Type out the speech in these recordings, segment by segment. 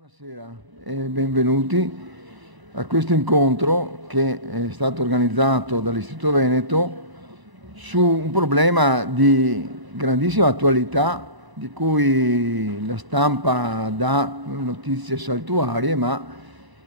Buonasera e benvenuti a questo incontro che è stato organizzato dall'Istituto Veneto su un problema di grandissima attualità di cui la stampa dà notizie saltuarie, ma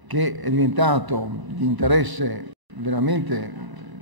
che è diventato di interesse veramente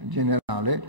generale,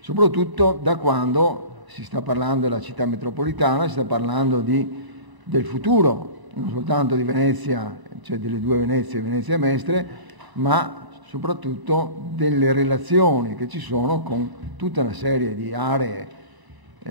soprattutto da quando si sta parlando della città metropolitana, si sta parlando del futuro, non soltanto di Venezia, cioè delle due Venezie, Venezia e Mestre, ma soprattutto delle relazioni che ci sono con tutta una serie di aree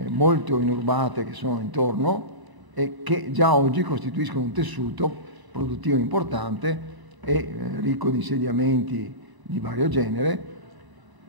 molto inurbate che sono intorno e che già oggi costituiscono un tessuto produttivo importante e ricco di insediamenti di vario genere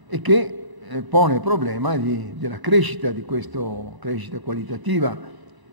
e che pone il problema della crescita crescita qualitativa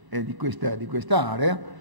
di questa area,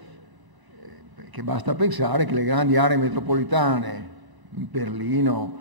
che basta pensare che le grandi aree metropolitane, Berlino,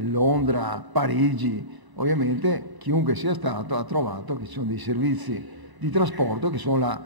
Londra, Parigi, ovviamente chiunque sia stato ha trovato che ci sono dei servizi di trasporto che sono la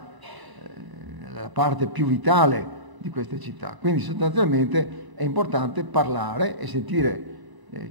parte più vitale di queste città. Quindi sostanzialmente è importante parlare e sentire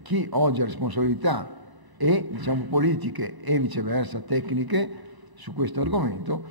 chi oggi ha responsabilità e politiche e viceversa tecniche su questo argomento,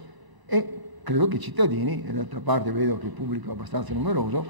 e credo che i cittadini, e d'altra parte vedo che il pubblico è abbastanza numeroso,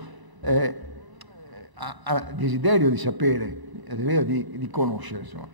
ha desiderio di sapere, ha desiderio di conoscere. Insomma.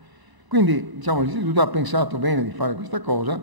Quindi l'Istituto ha pensato bene di fare questa cosa,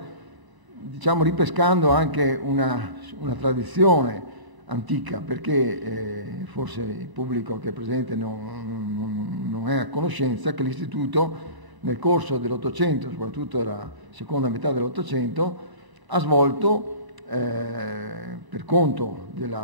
ripescando anche una tradizione antica, perché forse il pubblico che è presente non è a conoscenza che l'Istituto nel corso dell'Ottocento, soprattutto della seconda metà dell'Ottocento, ha svolto per conto del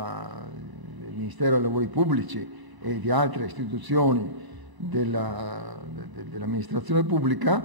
Ministero dei Lavori Pubblici e di altre istituzioni dell'amministrazione pubblica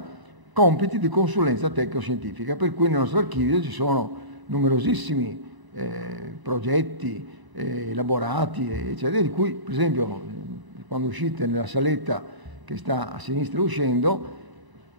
compiti di consulenza tecnico-scientifica, per cui nel nostro archivio ci sono numerosissimi progetti elaborati, eccetera, di cui per esempio quando uscite nella saletta che sta a sinistra uscendo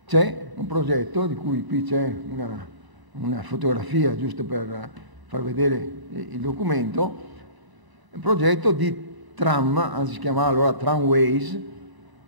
c'è un progetto di cui qui c'è una fotografia giusto per far vedere il documento, un progetto di tram, anzi si chiamava allora Tramways,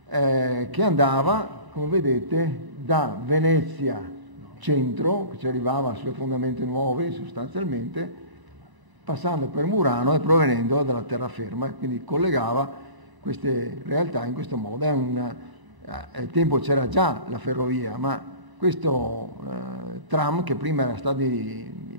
che andava, come vedete, da Venezia centro, che ci arrivava sulle fondamenta nuove sostanzialmente, passando per Murano e provenendo dalla terraferma, e quindi collegava queste realtà in questo modo. Al tempo c'era già la ferrovia, ma questo tram, che prima era stato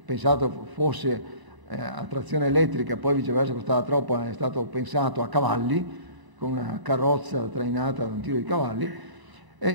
pensato fosse a trazione elettrica, poi viceversa costava troppo, è stato pensato a cavalli, con una carrozza trainata da un tiro di cavalli.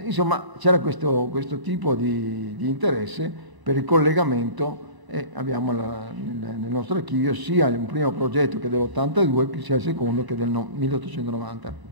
Insomma, c'era questo tipo di interesse per il collegamento, e abbiamo nel nostro archivio sia un primo progetto che è dell'82, sia il secondo che è del 1890.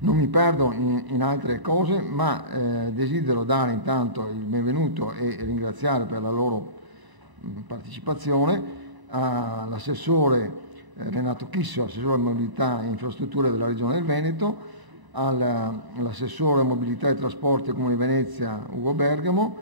Non mi perdo in altre cose, ma desidero dare intanto il benvenuto e ringraziare per la loro partecipazione all'assessore Renato Chisso, assessore mobilità e infrastrutture della Regione del Veneto, all'assessore mobilità e trasporti del Comune di Venezia Ugo Bergamo,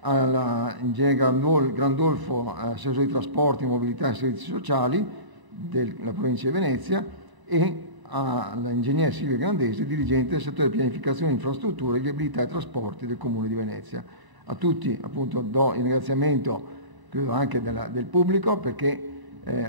all'ingegnere Grandolfo, assessore di trasporti, mobilità e servizi sociali della provincia di Venezia, e all'ingegnere Silvia Grandese, dirigente del settore pianificazione, infrastrutture, viabilità e trasporti del Comune di Venezia. A tutti appunto do il ringraziamento, credo anche del pubblico, perché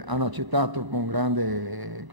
hanno accettato con grande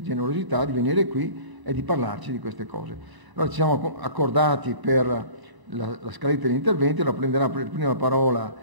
generosità di venire qui e di parlarci di queste cose. Allora ci siamo accordati per la scaletta degli interventi. Allora prenderà prima la parola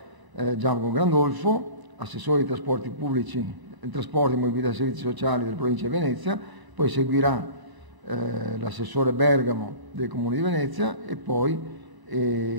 Giacomo Grandolfo, assessore di trasporti pubblici, trasporti, mobilità e servizi sociali della provincia di Venezia, poi seguirà l'assessore Bergamo del Comune di Venezia e poi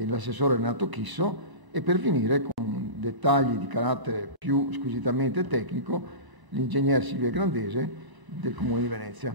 l'assessore Renato Chisso, e per finire con dettagli di carattere più squisitamente tecnico l'ingegnere Silvia Grandese del Comune di Venezia.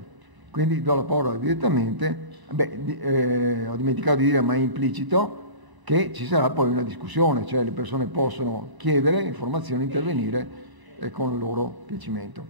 Quindi do la parola direttamente. Ho dimenticato di dire, ma è implicito, che ci sarà poi una discussione, cioè le persone possono chiedere informazioni, intervenire con il loro piacimento.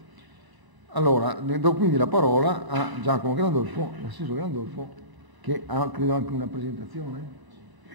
Allora, do quindi la parola a Giacomo Grandolfo, l'assessore Grandolfo, che ha credo anche una presentazione.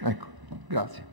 Ecco, grazie.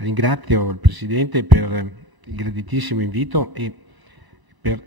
Ringrazio il Presidente per il graditissimo invito e per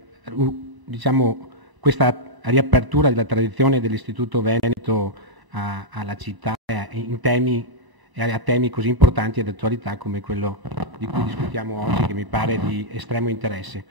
diciamo, questa riapertura della tradizione dell'Istituto Veneto alla città in temi e a temi così importanti ed attualità come quello di cui discutiamo oggi, che mi pare di estremo interesse,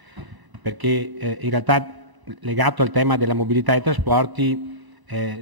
perché in realtà legato al tema della mobilità e dei trasporti,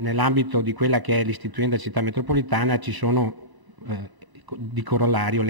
nell'ambito di quella che è l'istituenda città metropolitana ci sono di corollario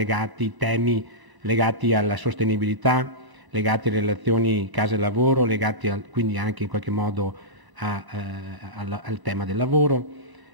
temi legati alla sostenibilità, legati alle relazioni casa e lavoro, legati quindi anche in qualche modo al tema del lavoro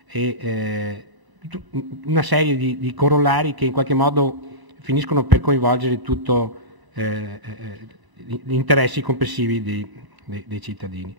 e una serie di corollari che in qualche modo finiscono per coinvolgere tutto gli interessi complessivi dei cittadini.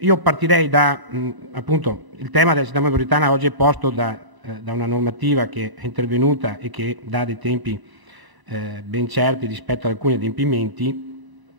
Io partirei da appunto il tema della città metropolitana oggi è posto da una normativa che è intervenuta e che dà dei tempi ben certi rispetto ad alcuni adempimenti.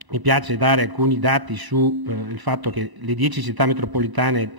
Mi piace dare alcuni dati sul fatto che le 10 città metropolitane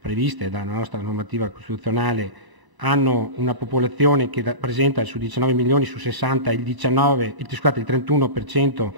previste dalla nostra normativa costituzionale hanno una popolazione che rappresenta su 19 milioni su 60 il 31%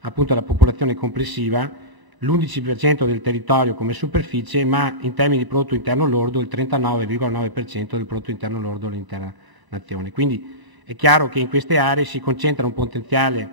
appunto della popolazione complessiva, l'11% del territorio come superficie, ma in termini di prodotto interno lordo il 39,9% del prodotto interno lordo dell'intera nazione. Quindi è chiaro che in queste aree si concentra un potenziale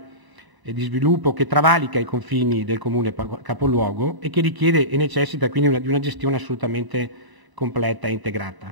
di sviluppo che travalica i confini del comune capoluogo e che richiede e necessita quindi di una gestione assolutamente completa e integrata.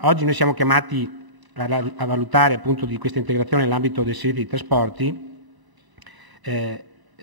Oggi noi siamo chiamati a valutare appunto di questa integrazione nell'ambito dei servizi di trasporti.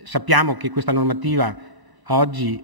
Sappiamo che questa normativa oggi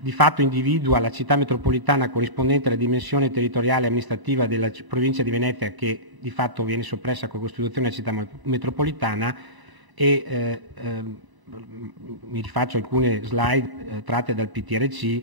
di fatto individua la città metropolitana corrispondente alla dimensione territoriale e amministrativa della provincia di Venezia, che di fatto viene soppressa con la Costituzione della città metropolitana, e mi rifaccio alcune slide tratte dal PTRC.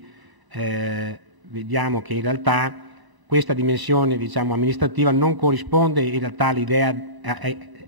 Vediamo che in realtà questa dimensione amministrativa non corrisponde in realtà all'idea,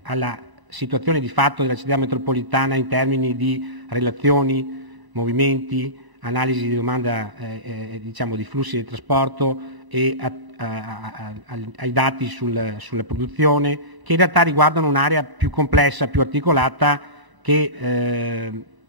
alla situazione di fatto della città metropolitana in termini di relazioni, movimenti, analisi di domanda di flussi di trasporto e ai dati sulla produzione, che in realtà riguardano un'area più complessa, più articolata, che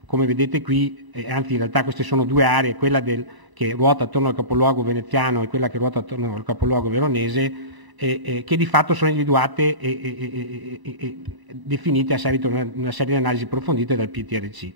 come vedete qui, anzi in realtà queste sono due aree, quella che ruota attorno al capoluogo veneziano e quella che ruota attorno al capoluogo veronese, che di fatto sono individuate e definite a seguito di una serie di analisi approfondite dal PTRC,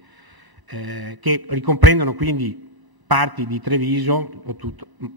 che ricomprendono quindi parti di Treviso,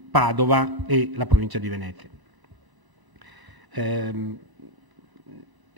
Padova e la provincia di Venezia.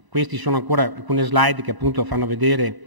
Questi sono ancora alcune slide che appunto fanno vedere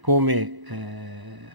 come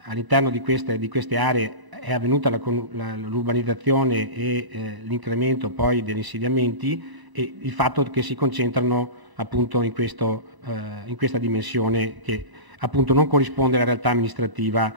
all'interno di queste aree è avvenuta l'urbanizzazione e l'incremento poi degli insediamenti e il fatto che si concentrano appunto in questa dimensione che appunto non corrisponde alla realtà amministrativa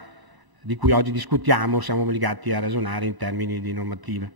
di cui oggi discutiamo, siamo obbligati a ragionare in termini di normative.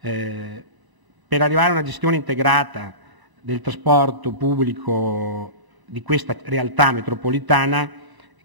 Per arrivare a una gestione integrata del trasporto pubblico di questa realtà metropolitana,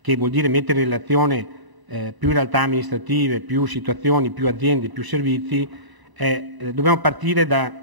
che vuol dire mettere in relazione più realtà amministrative, più situazioni, più aziende, più servizi, dobbiamo partire da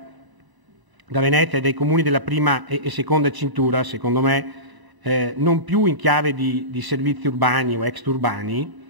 Venezia e dai comuni della prima e seconda cintura, secondo me, non più in chiave di servizi urbani o extraurbani,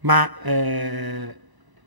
ma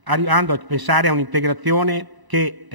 arrivando a pensare a un'integrazione che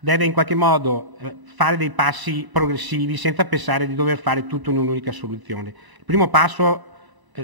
deve in qualche modo fare dei passi progressivi senza pensare di dover fare tutto in un'unica soluzione. Il primo passo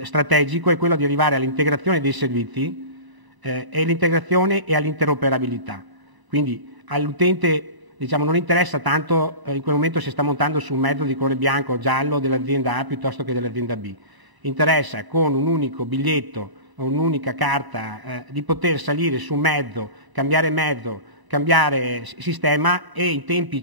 strategico è quello di arrivare all'integrazione dei servizi e l'integrazione e all'interoperabilità. Quindi all'utente non interessa tanto in quel momento se sta montando su un mezzo di colore bianco o giallo dell'azienda A piuttosto che dell'azienda B. Interessa con un unico biglietto o un'unica carta di poter salire su un mezzo, cambiare sistema e in tempi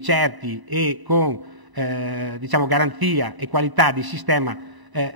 certi e con garanzia e qualità di sistema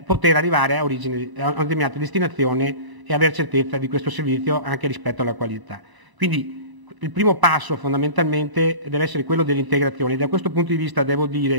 poter arrivare a una determinata destinazione e avere certezza di questo servizio anche rispetto alla qualità. Quindi il primo passo fondamentalmente deve essere quello dell'integrazione. Da questo punto di vista devo dire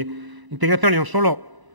integrazione non solo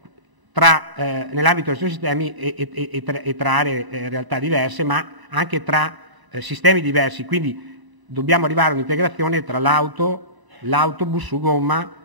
nell'ambito dei suoi sistemi e tra aree realtà diverse, ma anche tra sistemi diversi. Quindi dobbiamo arrivare a un'integrazione tra l'auto, l'autobus su gomma,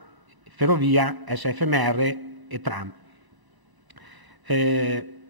ferrovia, SFMR e tram.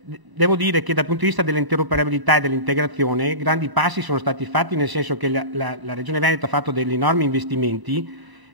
Devo dire che dal punto di vista dell'interoperabilità e dell'integrazione grandi passi sono stati fatti, nel senso che la Regione Veneto ha fatto degli enormi investimenti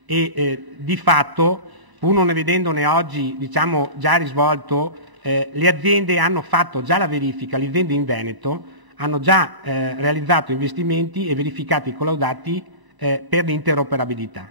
e di fatto, pur non vedendone oggi diciamo, già risvolto, le aziende hanno fatto già la verifica, le aziende in Veneto hanno già realizzato investimenti e verificati collaudati per l'interoperabilità.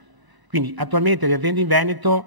Quindi attualmente le aziende in Veneto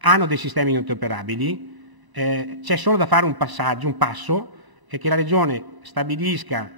hanno dei sistemi interoperabili. C'è solo da fare un passo, è che la Regione stabilisca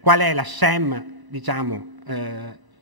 qual è la SEM, diciamo,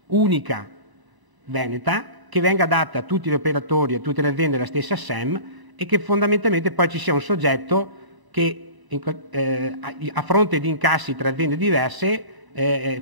unica veneta, che venga data a tutti gli operatori e a tutte le aziende la stessa SEM e che fondamentalmente poi ci sia un soggetto che a fronte di incassi tra aziende diverse,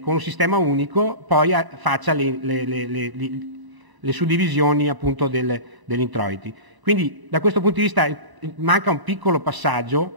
con un sistema unico, poi faccia le suddivisioni appunto degli introiti. Quindi da questo punto di vista manca un piccolo passaggio,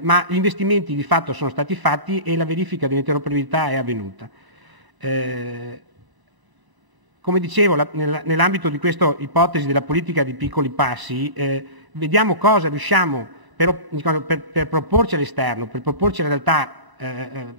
ma gli investimenti di fatto sono stati fatti e la verifica dell'interoperabilità è avvenuta. Come dicevo, nell'ambito di questa ipotesi della politica di piccoli passi, vediamo cosa riusciamo per proporci all'esterno, per proporci la realtà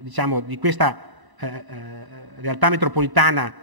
diciamo, di questa realtà metropolitana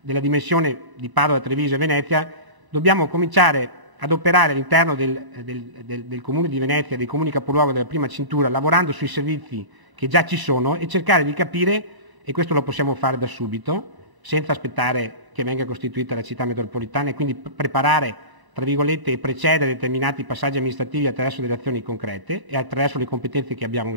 della dimensione di Padova, Treviso e Venezia. Dobbiamo cominciare ad operare all'interno del Comune di Venezia, dei comuni capoluogo della prima cintura, lavorando sui servizi che già ci sono e cercare di capire, e questo lo possiamo fare da subito, senza aspettare che venga costituita la città metropolitana, e quindi preparare, tra virgolette, e precedere determinati passaggi amministrativi attraverso delle azioni concrete e attraverso le competenze che abbiamo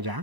già,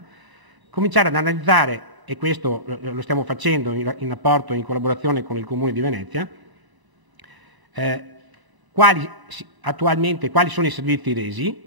cominciare ad analizzare, e questo lo stiamo facendo in rapporto, in collaborazione con il Comune di Venezia, quali sono i servizi resi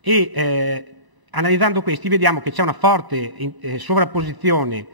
e analizzando questi vediamo che c'è una forte sovrapposizione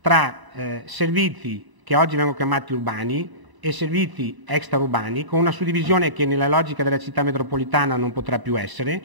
tra servizi che oggi vengono chiamati urbani e servizi extraurbani, con una suddivisione che nella logica della città metropolitana non potrà più essere,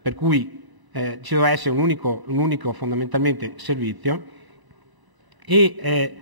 per cui ci deve essere un unico fondamentalmente servizio, e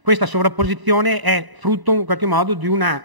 questa sovrapposizione è frutto in qualche modo di una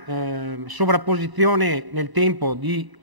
sovrapposizione nel tempo di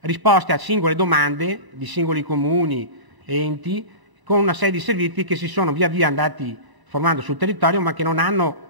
risposte a singole domande di singoli comuni e enti, con una serie di servizi che si sono via via andati formando sul territorio, ma che non hanno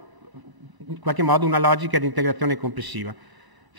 in qualche modo una logica di integrazione complessiva.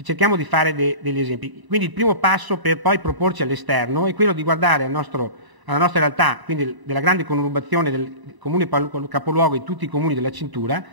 Cerchiamo di fare degli esempi. Quindi il primo passo per poi proporci all'esterno è quello di guardare alla nostra realtà, quindi della grande conurbazione del comune capoluogo e tutti i comuni della cintura,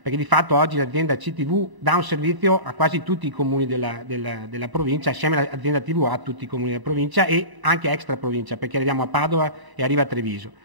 perché di fatto oggi l'azienda CTV dà un servizio a quasi tutti i comuni della provincia, assieme all'azienda TV a tutti i comuni della provincia e anche extra provincia, perché arriviamo a Padova e arriva a Treviso.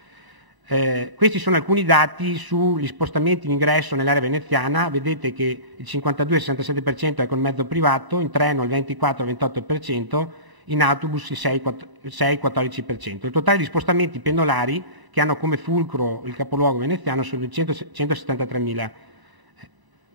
Questi sono alcuni dati sugli spostamenti in ingresso nell'area veneziana. Vedete che il 52-67% è col mezzo privato, in treno il 24-28%, in autobus il 6-14%. Il totale di spostamenti pendolari che hanno come fulcro il capoluogo veneziano sono 173.000.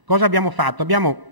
Cosa abbiamo fatto? Abbiamo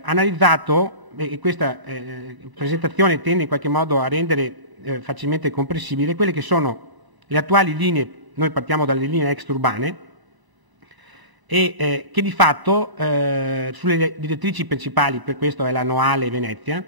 analizzato, e questa presentazione tende in qualche modo a rendere facilmente comprensibile quelle che sono le attuali linee. Noi partiamo dalle linee extraurbane e che di fatto sulle direttrici principali, per questo è la Noale Venezia,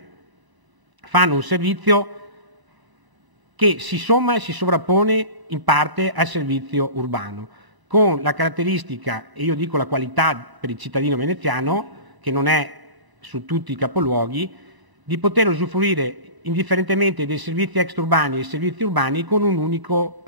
fanno un servizio che si somma e si sovrappone in parte al servizio urbano, con la caratteristica, e io dico la qualità per il cittadino veneziano, che non è su tutti i capoluoghi, di poter usufruire indifferentemente dei servizi extraurbani e servizi urbani con un unico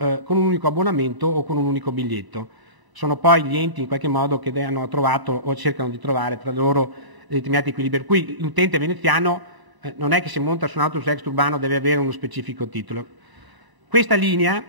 abbonamento o con un unico biglietto. Sono poi gli enti in qualche modo che hanno trovato o cercano di trovare tra loro determinati equilibri, per cui l'utente veneziano non è che si monta su un autobus extraurbano deve avere uno specifico titolo. Questa linea,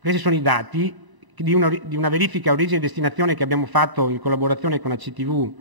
questi sono i dati di una verifica origine e destinazione che abbiamo fatto in collaborazione con la CTV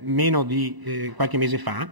meno di qualche mese fa.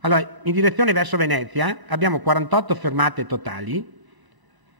Allora, in direzione verso Venezia abbiamo 48 fermate totali,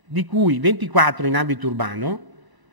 di cui 24 in ambito urbano,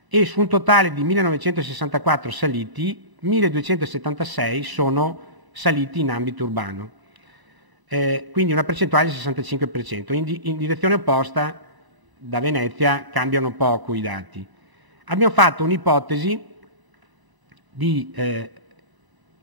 e su un totale di 1964 saliti, 1276 sono saliti in ambito urbano. Quindi una percentuale del 65%. In direzione opposta, da Venezia, cambiano poco i dati. Abbiamo fatto un'ipotesi di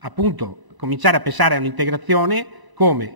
appunto cominciare a pensare a un'integrazione come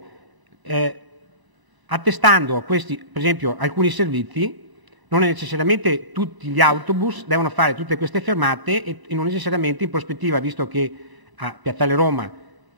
attestando a questi, per esempio, alcuni servizi. Non necessariamente tutti gli autobus devono fare tutte queste fermate e non necessariamente in prospettiva, visto che a Piazzale Roma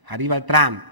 arriva il tram,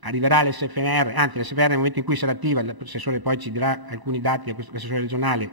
arriverà l'SFR, anzi l'SFR nel momento in cui sarà attiva, l'assessore poi ci dirà alcuni dati, l'assessore regionale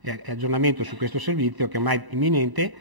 e aggiornamento su questo servizio che è ormai imminente.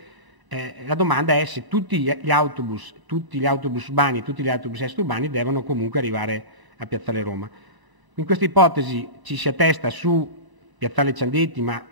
La domanda è se tutti gli autobus urbani, tutti gli autobus extraurbani devono comunque arrivare a Piazzale Roma. In questa ipotesi ci si attesta su Piazzale Ciandetti, ma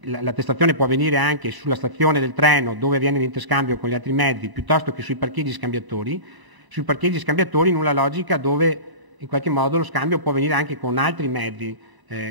l'attestazione può avvenire anche sulla stazione del treno dove avviene l'interscambio con gli altri mezzi, piuttosto che sui parcheggi scambiatori. Sui parcheggi scambiatori in una logica dove in qualche modo lo scambio può avvenire anche con altri mezzi,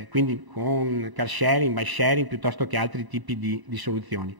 quindi con car sharing, bike sharing, piuttosto che altri tipi di soluzioni.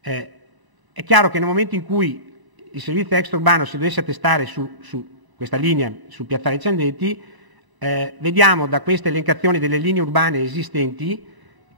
È chiaro che nel momento in cui il servizio extraurbano si dovesse attestare su questa linea, su Piazzale Ciandetti, vediamo da queste elencazioni delle linee urbane esistenti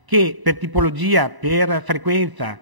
che per tipologia, per frequenza,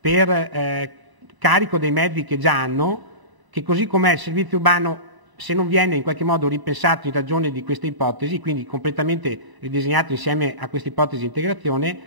per carico dei mezzi che già hanno, che così com'è il servizio urbano, se non viene in qualche modo ripensato in ragione di queste ipotesi, quindi completamente ridisegnato insieme a questa ipotesi di integrazione,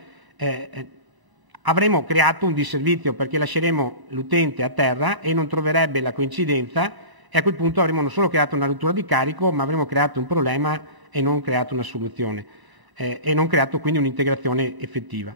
avremo creato un disservizio perché lasceremo l'utente a terra e non troverebbe la coincidenza, e a quel punto avremo non solo creato una rottura di carico, ma avremo creato un problema e non creato una soluzione, e non creato quindi un'integrazione effettiva.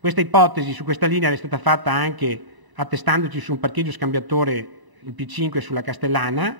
Questa ipotesi su questa linea è stata fatta anche attestandoci su un parcheggio scambiatore, il P5 sulla Castellana,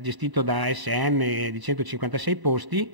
gestito da SM di 156 posti.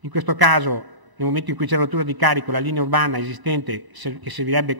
In questo caso, nel momento in cui c'è la rottura di carico, la linea urbana esistente che servirebbe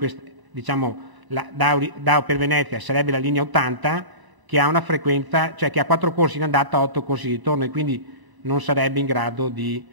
da per Venezia sarebbe la linea 80, che ha una frequenza, cioè che ha 4 corsi in andata, 8 corsi di ritorno, e quindi non sarebbe in grado di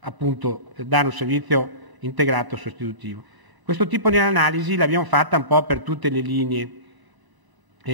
appunto dare un servizio integrato sostitutivo. Questo tipo di analisi l'abbiamo fatta un po' per tutte le linee,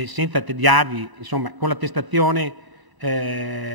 senza tediarvi, insomma, con l'attestazione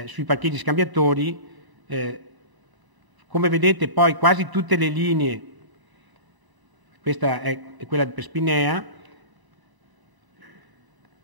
sui parcheggi scambiatori. Come vedete poi quasi tutte le linee, questa è quella per Spinea,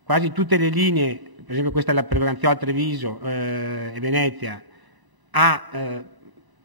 quasi tutte le linee, per esempio questa è la per Branziola Treviso e Venezia, ha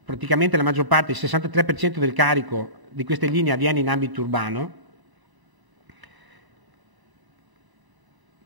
praticamente la maggior parte, il 63% del carico di queste linee avviene in ambito urbano.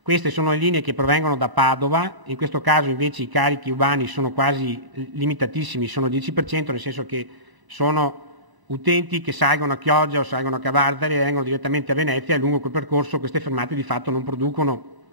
Queste sono le linee che provengono da Padova, in questo caso invece i carichi urbani sono quasi limitatissimi, sono 10%, nel senso che sono utenti che salgono a Chioggia o salgono a Cavarzari e vengono direttamente a Venezia, e lungo quel percorso queste fermate di fatto non producono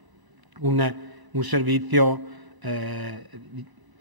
un servizio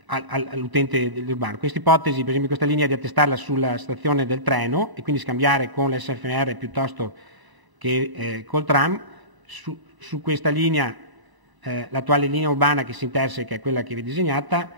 all'utente urbano. Questa ipotesi, per esempio questa linea, di attestarla sulla stazione del treno e quindi scambiare con l'SFR piuttosto che col tram. Su questa linea, l'attuale linea urbana che si interseca è quella che vi ho disegnata,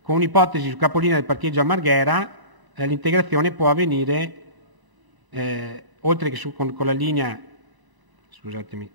con un'ipotesi su capolinea del parcheggio a Marghera. L'integrazione può avvenire, oltre che con la linea, scusatemi,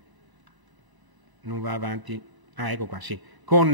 non va avanti, ecco qua, sì, con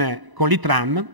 l'ITRAM,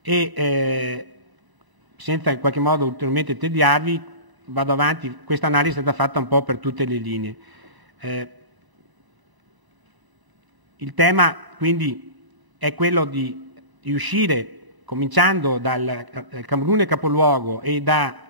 e senza in qualche modo ulteriormente tediarvi, vado avanti. Questa analisi è stata fatta un po' per tutte le linee. Il tema quindi è quello di uscire, cominciando dal comune capoluogo e da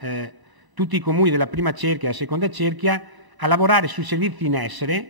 tutti i comuni della prima cerchia e della seconda cerchia, a lavorare sui servizi in essere,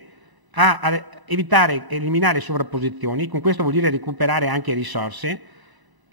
a evitare e eliminare sovrapposizioni. Con questo vuol dire recuperare anche risorse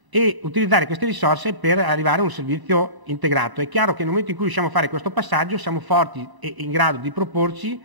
e utilizzare queste risorse per arrivare a un servizio integrato. È chiaro che nel momento in cui riusciamo a fare questo passaggio siamo forti e in grado di proporci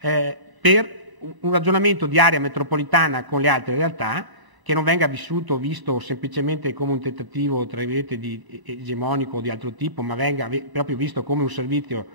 per un ragionamento di area metropolitana con le altre realtà, che non venga visto semplicemente come un tentativo, tra virgolette, di egemonico o di altro tipo, ma venga proprio visto come un servizio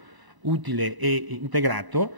utile e integrato.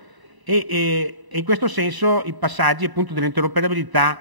E in questo senso i passaggi appunto dell'interoperabilità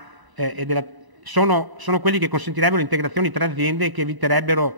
sono quelli che consentirebbero integrazioni tra aziende e che eviterebbero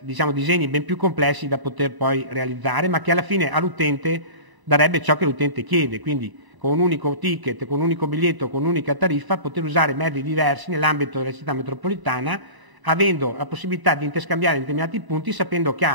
disegni ben più complessi da poter poi realizzare, ma che alla fine all'utente darebbe ciò che l'utente chiede, quindi con un unico ticket, con un unico biglietto, con un'unica tariffa, poter usare mezzi diversi nell'ambito della città metropolitana, avendo la possibilità di interscambiare in determinati punti, sapendo che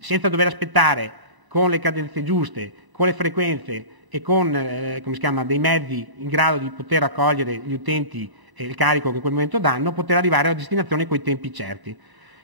senza dover aspettare, con le cadenze giuste, con le frequenze e con dei mezzi in grado di poter accogliere gli utenti e il carico che in quel momento danno, poter arrivare alla destinazione con i tempi certi.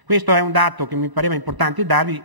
Questo è un dato che mi pareva importante darvi.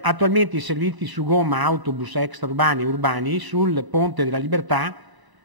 Attualmente i servizi su gomma, autobus extraurbani e urbani sul Ponte della Libertà,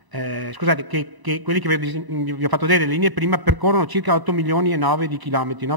che quelli che vi ho fatto vedere le linee prima, percorrono circa 8 milioni e 9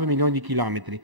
milioni di chilometri.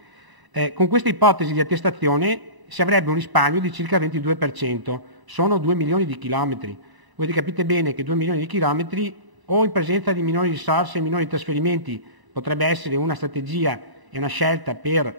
Con questa ipotesi di attestazione si avrebbe un risparmio di circa il 22%, sono 2 milioni di chilometri. Voi capite bene che 2 milioni di chilometri, o in presenza di minori risorse e minori trasferimenti, potrebbe essere una strategia e una scelta per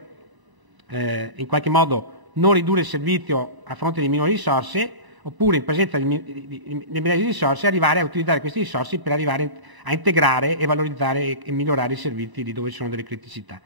in qualche modo non ridurre il servizio a fronte di minori risorse, oppure in presenza di medesime risorse arrivare a utilizzare queste risorse per arrivare a integrare e valorizzare e migliorare i servizi lì dove ci sono delle criticità.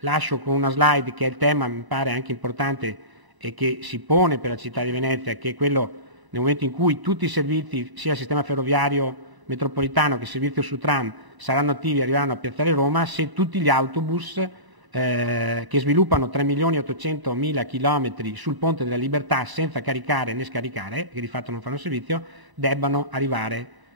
Lascio con una slide che è il tema, mi pare anche importante, e che si pone per la città di Venezia, che è quello nel momento in cui tutti i servizi, sia il sistema ferroviario metropolitano che il servizio su tram, saranno attivi e arriveranno a Piazzale Roma, se tutti gli autobus che sviluppano 3.800.000 chilometri sul Ponte della Libertà senza caricare né scaricare, che di fatto non fanno servizio, debbano arrivare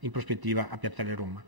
in prospettiva a Piazzale Roma.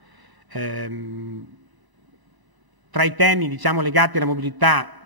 Tra i temi legati alla mobilità,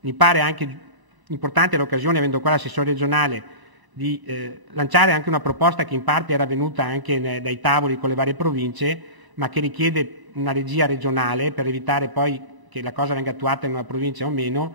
mi pare anche importante l'occasione, avendo qua l'assessore regionale, di lanciare anche una proposta che in parte era venuta anche dai tavoli con le varie province, ma che richiede una regia regionale per evitare poi che la cosa venga attuata in una provincia o meno,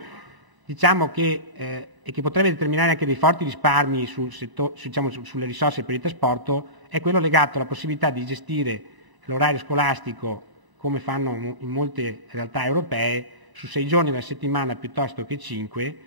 e che potrebbe determinare anche dei forti risparmi sulle risorse per il trasporto, è quello legato alla possibilità di gestire l'orario scolastico, come fanno in molte realtà europee, su 6 giorni alla settimana piuttosto che 5.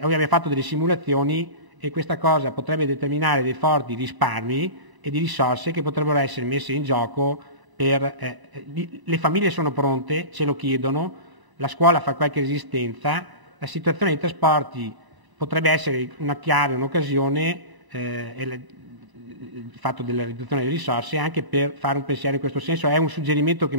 Abbiamo fatto delle simulazioni e questa cosa potrebbe determinare dei forti risparmi e di risorse che potrebbero essere messe in gioco le famiglie sono pronte, ce lo chiedono, la scuola fa qualche resistenza, la situazione dei trasporti potrebbe essere una chiave, un'occasione, il fatto della riduzione delle risorse, anche per fare un pensiero in questo senso. È un suggerimento che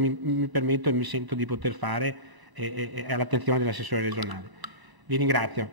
mi permetto e mi sento di poter fare all'attenzione dell'assessore regionale. Vi ringrazio.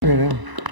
Bene.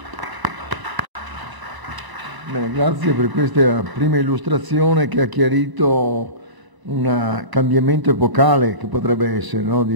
Grazie per questa prima illustrazione che ha chiarito un cambiamento epocale che potrebbe essere, no?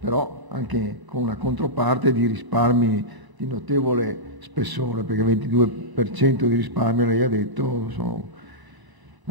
Però anche con una controparte di risparmi di notevole spessore, perché il 22% di risparmio, lei ha detto,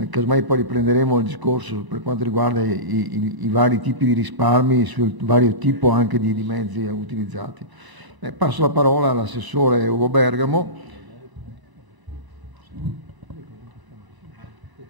casomai poi riprenderemo il discorso per quanto riguarda i vari tipi di risparmi sul vario tipo anche di mezzi utilizzati. Passo la parola all'assessore Ugo Bergamo.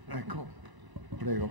Ecco, prego.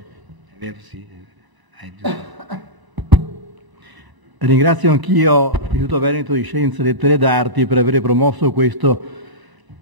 Ringrazio anch'io l'Istituto Veneto di Scienze, Lettere ed Arti per aver promosso questo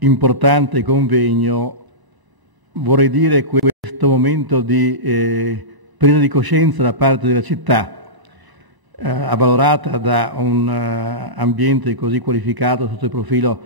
importante convegno. Vorrei dire questo momento di presa di coscienza da parte della città, avvalorata da un ambiente così qualificato sotto il profilo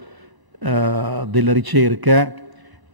della ricerca,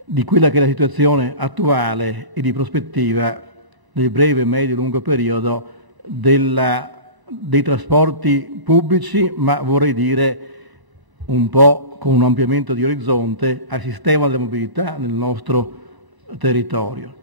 di quella che è la situazione attuale e di prospettiva nel breve, medio e lungo periodo dei trasporti pubblici, ma vorrei dire un po' con un ampliamento di orizzonte al sistema della mobilità nel nostro territorio.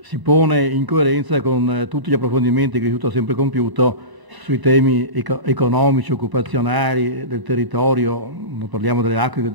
Si pone in coerenza con tutti gli approfondimenti che l'Istituto ha sempre compiuto sui temi economici, occupazionali del territorio. Non parliamo delle acque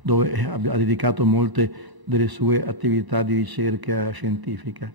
dove ha dedicato molte delle sue attività di ricerca scientifica.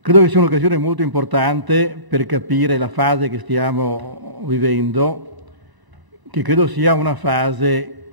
Credo che sia un'occasione molto importante per capire la fase che stiamo vivendo, che credo sia una fase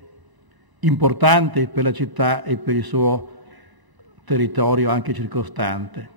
importante per la città e per il suo territorio anche circostante,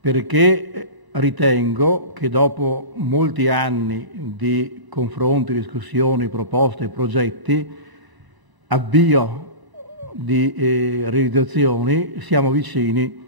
perché ritengo che dopo molti anni di confronti, discussioni, proposte, progetti, avvio di realizzazioni, siamo vicini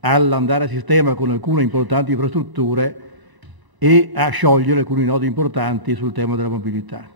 all'andare a sistema con alcune importanti infrastrutture e a sciogliere alcuni nodi importanti sul tema della mobilità.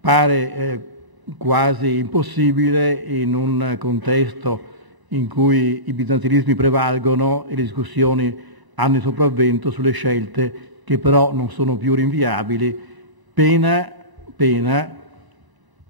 Pare quasi impossibile in un contesto in cui i bizantinismi prevalgono e le discussioni hanno il sopravvento sulle scelte che che però non sono più rinviabili, pena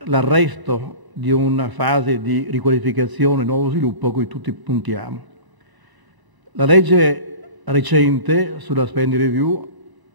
l'arresto di una fase di riqualificazione e nuovo sviluppo a cui tutti puntiamo. La legge recente sulla spending review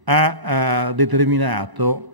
ha determinato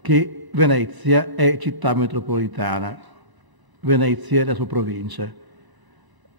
che Venezia è città metropolitana, Venezia è la sua provincia.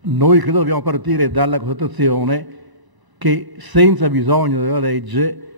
Noi credo dobbiamo partire dalla constatazione che senza bisogno della legge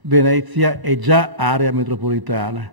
Venezia è già area metropolitana,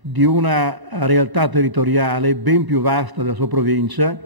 di una realtà territoriale ben più vasta della sua provincia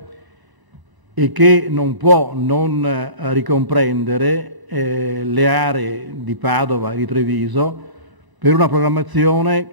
e che non può non ricomprendere le aree di Padova e di Treviso per una programmazione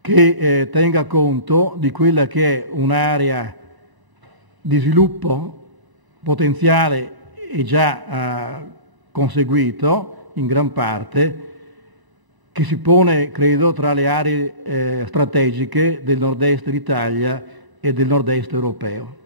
che tenga conto di quella che è un'area di sviluppo potenziale e già conseguito in gran parte, che si pone, credo, tra le aree strategiche del nord-est d'Italia e del nord-est europeo.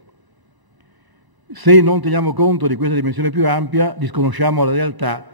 Se non teniamo conto di questa dimensione più ampia, disconosciamo la realtà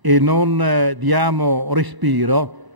e non diamo respiro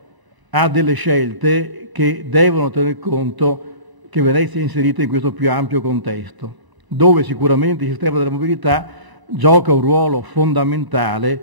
a delle scelte che devono tener conto che Venezia è inserita in questo più ampio contesto, dove sicuramente il sistema della mobilità gioca un ruolo fondamentale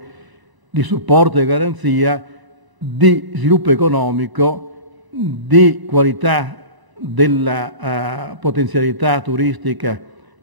di supporto e garanzia di sviluppo economico, di qualità della potenzialità turistica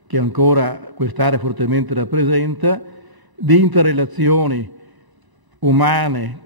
che ancora quest'area fortemente rappresenta, di interrelazioni umane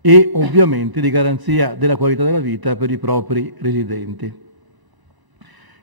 e ovviamente di garanzia della qualità della vita per i propri residenti.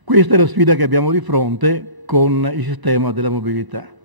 Questa è la sfida che abbiamo di fronte con il sistema della mobilità.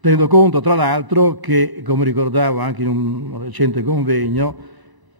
Tenendo conto, tra l'altro, che, come ricordavo anche in un recente convegno,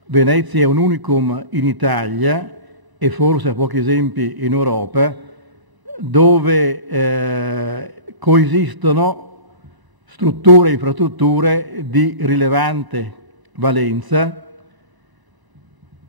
Venezia è un unicum in Italia e forse a pochi esempi in Europa, dove coesistono strutture e infrastrutture di rilevante valenza.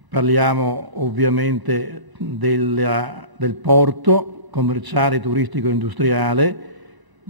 Parliamo ovviamente del porto commerciale, turistico e industriale,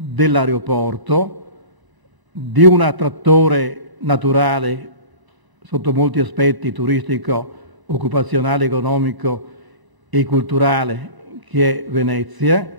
dell'aeroporto, di un attrattore naturale sotto molti aspetti turistico, occupazionale, economico e culturale che è Venezia,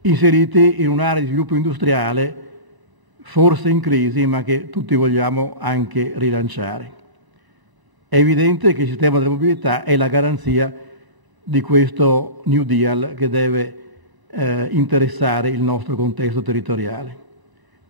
inseriti in un'area di sviluppo industriale forse in crisi ma che tutti vogliamo anche rilanciare. È evidente che il sistema della mobilità è la garanzia di questo New Deal che deve interessare il nostro contesto territoriale,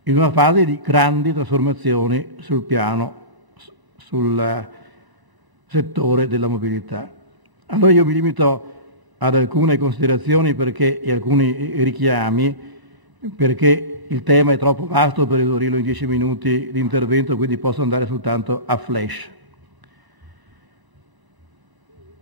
in una fase di grandi trasformazioni sul settore della mobilità. Allora io mi limito ad alcune considerazioni e alcuni richiami, perché il tema è troppo vasto per esaurirlo in 10 minuti di intervento, quindi posso andare soltanto a flash.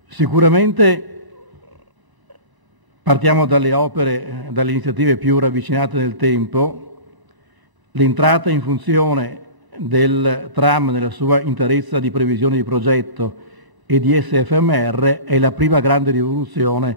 Sicuramente partiamo dalle opere, dalle iniziative più ravvicinate nel tempo. L'entrata in funzione del tram nella sua interezza di previsione di progetto e di SFMR è la prima grande rivoluzione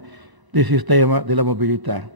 del sistema della mobilità.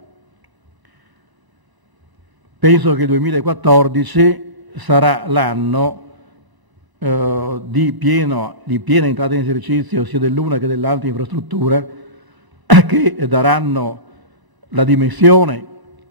Penso che il 2014 sarà l'anno di piena entrata in esercizio sia dell'una che dell'altra infrastruttura, che daranno la dimensione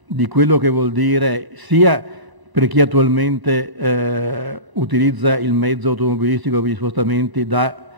di quello che vuol dire sia per chi attualmente utilizza il mezzo automobilistico per gli spostamenti da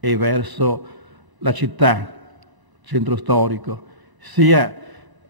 e verso la città, centro storico, sia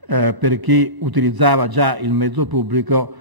per chi utilizzava già il mezzo pubblico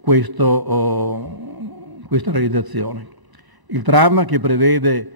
questa realizzazione. Il tram che prevede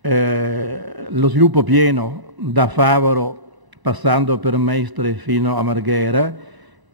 lo sviluppo pieno da Favaro passando per Mestre fino a Marghera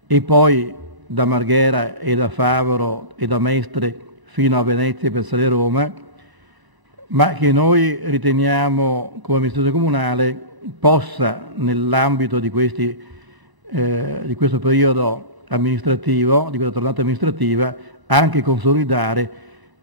e poi da Marghera e da Favaro e da Mestre fino a Venezia per Sale Roma, ma che noi riteniamo come amministrazione comunale possa nell'ambito di questo periodo amministrativo, di questa tornata amministrativa, anche consolidare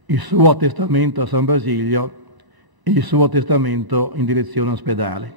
il suo attestamento a San Basilio e il suo attestamento in direzione ospedale.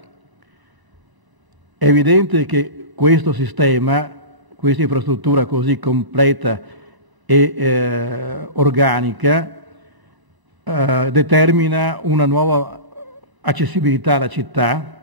È evidente che questo sistema, questa infrastruttura così completa e organica determina una nuova accessibilità alla città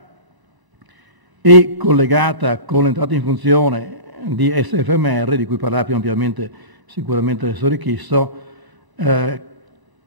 e, collegata con l'entrata in funzione di SFMR, di cui parlerà più ampiamente sicuramente l'assessore Chisso,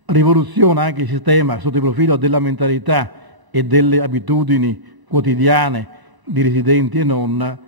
rivoluziona anche il sistema sotto il profilo della mentalità e delle abitudini quotidiane di residenti e non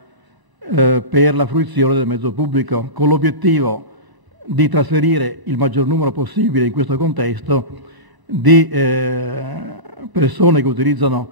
per la fruizione del mezzo pubblico, con l'obiettivo di trasferire il maggior numero possibile in questo contesto di persone che utilizzano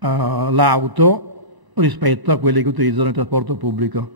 l'auto rispetto a quelle che utilizzano il trasporto pubblico,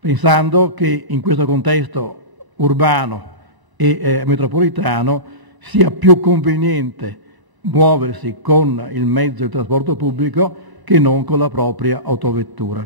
pensando che in questo contesto urbano e metropolitano sia più conveniente muoversi con il mezzo di trasporto pubblico che non con la propria autovettura,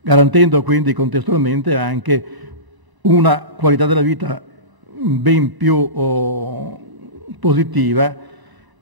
garantendo quindi contestualmente anche una qualità della vita ben più positiva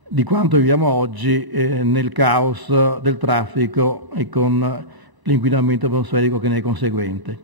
di quanto viviamo oggi nel caos del traffico e con l'inquinamento atmosferico che ne è conseguente.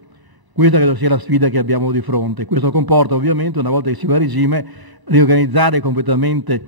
Questa credo sia la sfida che abbiamo di fronte. Questo comporta ovviamente, una volta che si va a regime, riorganizzare completamente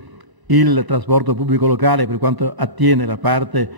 il trasporto pubblico locale per quanto attiene la parte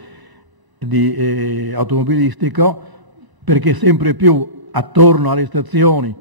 di automobilistico, perché sempre più attorno alle stazioni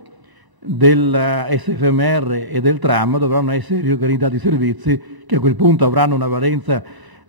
del SFMR e del tram dovranno essere riorganizzati servizi che a quel punto avranno una valenza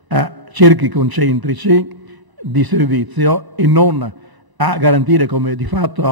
a cerchi concentrici di servizio e non a garantire, come di fatto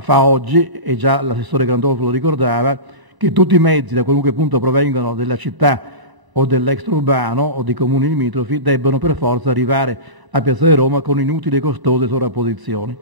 fa oggi, e già l'assessore Grandolfo lo ricordava, che tutti i mezzi da qualunque punto provengano della città o dell'extraurbano o di comuni limitrofi debbano per forza arrivare a Piazza di Roma con inutili e costose sovrapposizioni.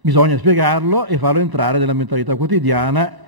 Bisogna spiegarlo e farlo entrare nella mentalità quotidiana,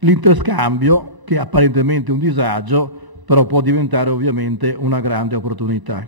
l'interscambio, che è apparentemente un disagio, però può diventare ovviamente una grande opportunità.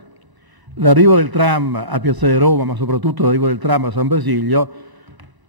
L'arrivo del tram a Piazza di Roma, ma soprattutto l'arrivo del tram a San Basilio,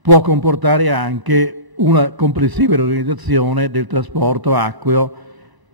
può comportare anche una complessiva riorganizzazione del trasporto acqueo,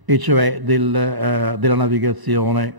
e cioè della navigazione,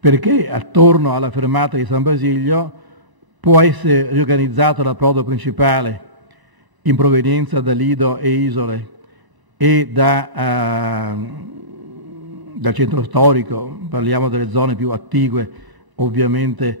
perché attorno alla fermata di San Basilio può essere riorganizzato l'approdo principale in provenienza da Lido e Isole e dal centro storico, parliamo delle zone più attigue ovviamente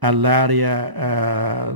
all'area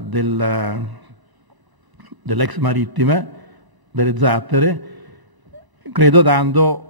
dell'ex marittima, delle zattere, credo dando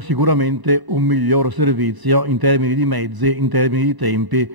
sicuramente un miglior servizio in termini di mezzi, in termini di tempi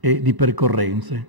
e di percorrenze.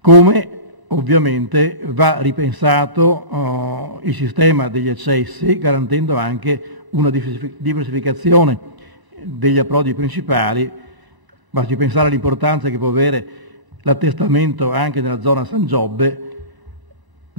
Come ovviamente va ripensato il sistema degli accessi, garantendo anche una diversificazione degli approdi principali. Basti pensare all'importanza che può avere l'attestamento anche nella zona San Giobbe,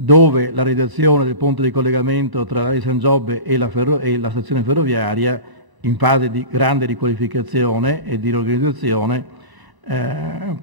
dove la redazione del ponte di collegamento tra l'area di San Giobbe e la stazione ferroviaria, in fase di grande riqualificazione e di riorganizzazione,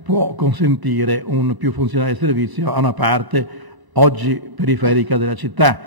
può consentire un più funzionale servizio a una parte oggi periferica della città,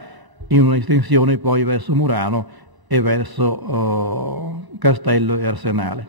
in una estensione poi verso Murano e verso Castello e Arsenale.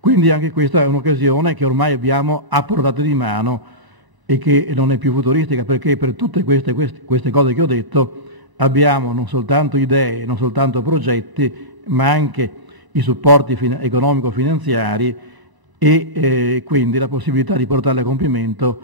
Quindi anche questa è un'occasione che ormai abbiamo a portata di mano e che non è più futuristica, perché per tutte queste cose che ho detto abbiamo non soltanto idee, non soltanto progetti, ma anche i supporti economico-finanziari e quindi la possibilità di portarle a compimento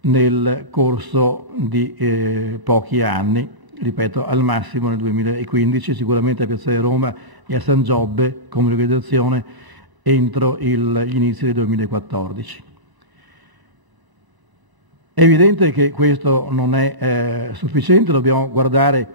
nel corso di pochi anni, ripeto, al massimo nel 2015, sicuramente a Piazza di Roma e a San Giobbe come organizzazione entro gli inizi del 2014. È evidente che questo non è sufficiente, dobbiamo guardare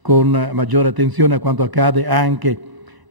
con maggiore attenzione a quanto accade anche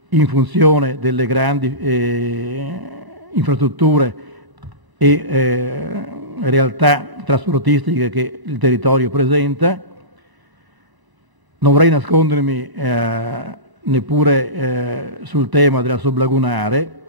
in funzione delle grandi infrastrutture e realtà trasportistiche che il territorio presenta. Non vorrei nascondermi neppure sul tema della sublagunare,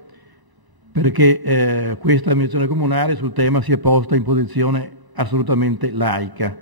perché questa amministrazione comunale sul tema si è posta in posizione assolutamente laica,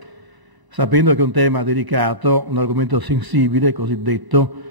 sapendo che è un tema delicato, un argomento sensibile, cosiddetto,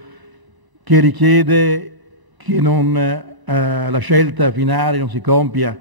che richiede che la scelta finale non si compia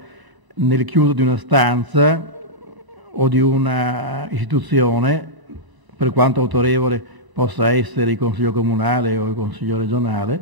nel chiuso di una stanza o di una istituzione, per quanto autorevole possa essere il Consiglio Comunale o il Consiglio Regionale,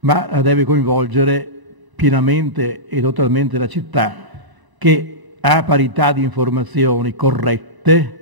ma deve coinvolgere pienamente e totalmente la città, che a parità di informazioni corrette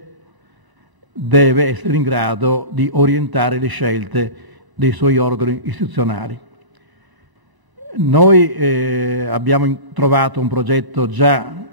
deve essere in grado di orientare le scelte dei suoi organi istituzionali. Noi abbiamo trovato un progetto già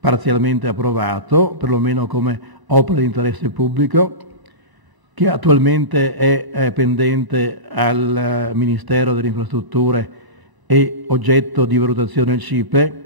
parzialmente approvato, perlomeno come opera di interesse pubblico, che attualmente è pendente al Ministero delle Infrastrutture e oggetto di valutazione del CIPE.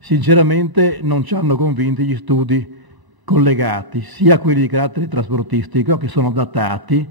Sinceramente non ci hanno convinti gli studi collegati, sia quelli di carattere trasportistico, che sono datati,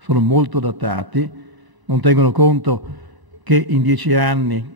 sono molto datati, non tengono conto che in 10 anni,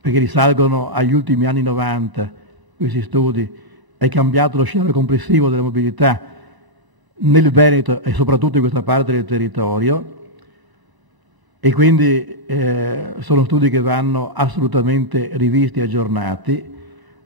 perché risalgono agli ultimi anni 90, questi studi, è cambiato lo scenario complessivo della mobilità nel Veneto e soprattutto in questa parte del territorio, e quindi sono studi che vanno assolutamente rivisti e aggiornati.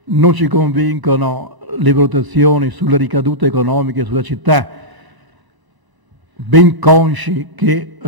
Non ci convincono le valutazioni sulle ricadute economiche sulla città, ben consci che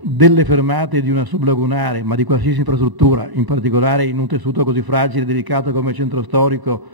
delle fermate di una sublagunare, ma di qualsiasi infrastruttura, in particolare in un tessuto così fragile e delicato come il centro storico,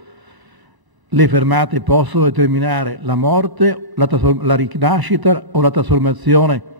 le fermate possono determinare la morte, la rinascita o la trasformazione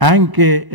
anche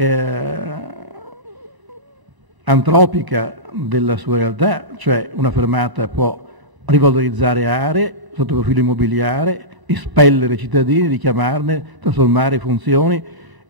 antropica della sua realtà, cioè una fermata può rivalorizzare aree sotto profilo immobiliare, espellere cittadini, richiamarne, trasformare funzioni,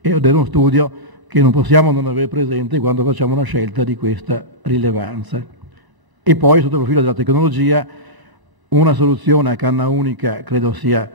ed è uno studio che non possiamo non avere presente quando facciamo una scelta di questa rilevanza. E poi sotto il profilo della tecnologia una soluzione a canna unica credo sia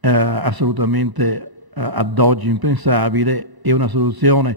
assolutamente ad oggi impensabile, e una soluzione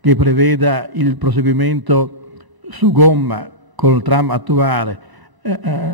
che preveda il proseguimento su gomma con il tram attuale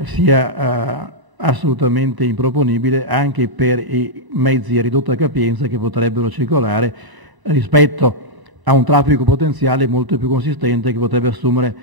sia assolutamente improponibile anche per i mezzi a ridotta capienza che potrebbero circolare rispetto a un traffico potenziale molto più consistente che potrebbe assumere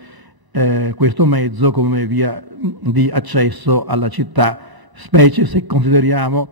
questo mezzo come via di accesso alla città, specie se consideriamo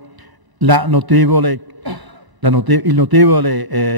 il notevole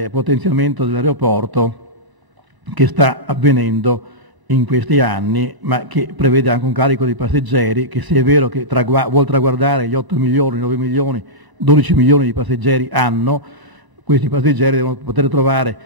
potenziamento dell'aeroporto che sta avvenendo in questi anni, ma che prevede anche un carico di passeggeri che, se è vero che vuol traguardare gli 8 milioni, 9 milioni, 12 milioni di passeggeri anno, questi passeggeri devono poter trovare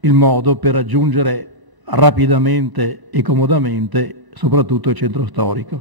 il modo per raggiungere rapidamente e comodamente soprattutto il centro storico.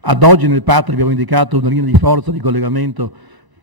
Ad oggi nel PAT abbiamo indicato una linea di forza di collegamento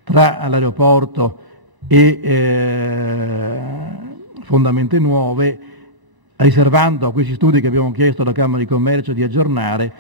tra l'aeroporto e fondamenti nuove, riservando a questi studi che abbiamo chiesto alla Camera di Commercio di aggiornare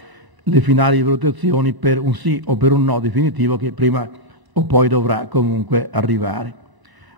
le finali valutazioni per un sì o per un no definitivo che prima o poi dovrà comunque arrivare.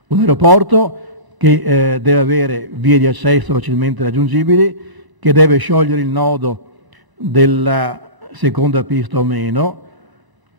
Un aeroporto che deve avere vie di accesso facilmente raggiungibili, che deve sciogliere il nodo della seconda pista o meno,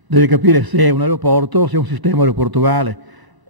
deve capire se è un aeroporto, se è un sistema aeroportuale.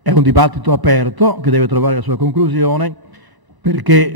È un dibattito aperto che deve trovare la sua conclusione, perché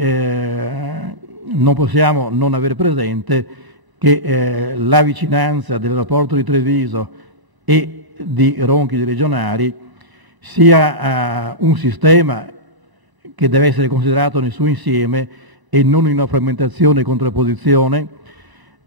non possiamo non avere presente che la vicinanza dell'aeroporto di Treviso e di Ronchi dei Legionari sia un sistema che deve essere considerato nel suo insieme e non in una frammentazione e contrapposizione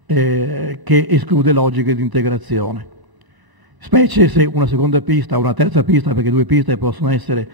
che esclude logiche di integrazione. Specie se una seconda pista o una terza pista, perché 2 piste possono essere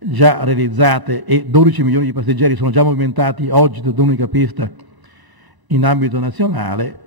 già realizzate e 12 milioni di passeggeri sono già movimentati oggi da un'unica pista in ambito nazionale,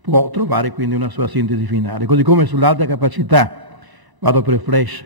può trovare quindi una sua sintesi finale. Così come sull'alta capacità, vado per flash,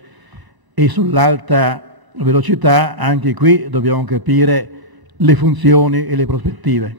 e sull'alta velocità, anche qui dobbiamo capire le funzioni e le prospettive.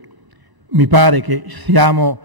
Mi pare che siamo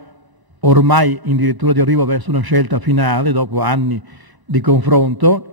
ormai addirittura di arrivo verso una scelta finale dopo anni di confronto.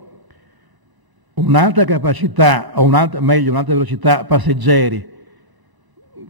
Un'alta capacità, o un'alta velocità passeggeri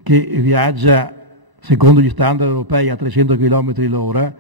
che viaggia secondo gli standard europei a 300 km l'ora,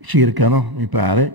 circa, no? Mi pare,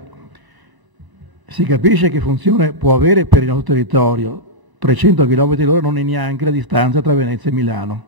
si capisce che funzione può avere per il nostro territorio. 300 km l'ora non è neanche la distanza tra Venezia e Milano.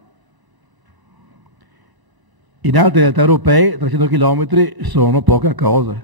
In altre realtà europee 300 km sono poca cosa.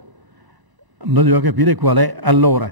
Noi dobbiamo capire qual è. Allora,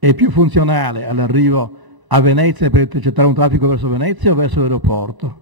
è più funzionale all'arrivo a Venezia per intercettare un traffico verso Venezia o verso l'aeroporto?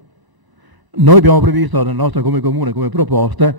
Noi abbiamo previsto nel nostro come comune, come proposta,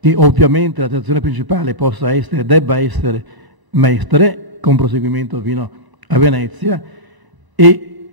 che ovviamente la stazione principale possa essere, debba essere Mestre, con proseguimento fino a Venezia, e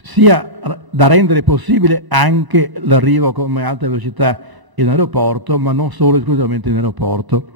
sia da rendere possibile anche l'arrivo come alta velocità in aeroporto, ma non solo esclusivamente in aeroporto,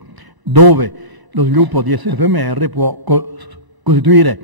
dove lo sviluppo di SFMR può costituire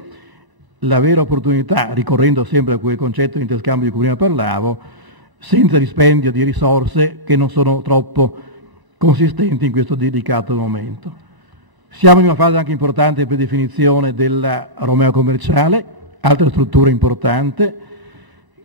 la vera opportunità, ricorrendo sempre a quel concetto di interscambio di cui prima parlavo, senza dispendio di risorse che non sono troppo consistenti in questo dedicato momento. Siamo in una fase anche importante per definizione della Romea commerciale, altra struttura importante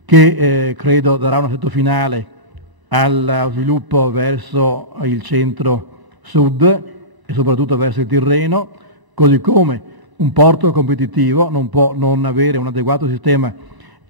che credo darà un assetto finale al sviluppo verso il centro-sud e soprattutto verso il Tirreno, così come un porto competitivo non può non avere un adeguato sistema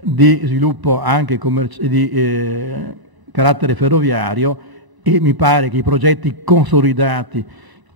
di sviluppo anche di carattere ferroviario, e mi pare che i progetti consolidati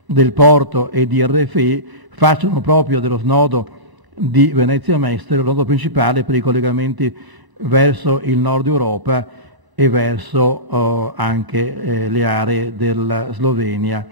del porto e di RFI facciano proprio dello snodo di Venezia Mestre lo snodo principale per i collegamenti verso il nord Europa e verso anche le aree della Slovenia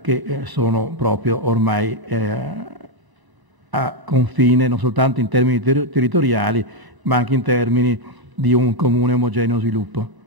che sono proprio ormai a confine non soltanto in termini territoriali ma anche in termini di un comune omogeneo sviluppo.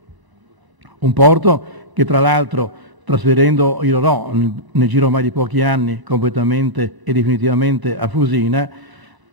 Un porto che tra l'altro, trasferendo il Ro nel giro ormai di pochi anni completamente e definitivamente a Fusina,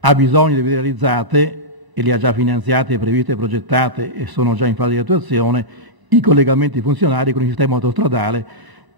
ha bisogno di vedere realizzate, e li ha già finanziate, previste, progettate e sono già in fase di attuazione, i collegamenti funzionali con il sistema autostradale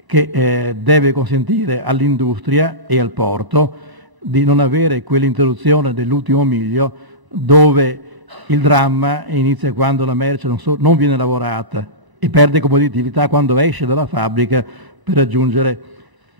che deve consentire all'industria e al porto di non avere quell'interruzione dell'ultimo miglio dove il dramma inizia quando la merce non viene lavorata e perde competitività quando esce dalla fabbrica per raggiungere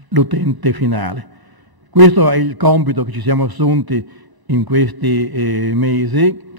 l'utente finale. Questo è il compito che ci siamo assunti in questi mesi.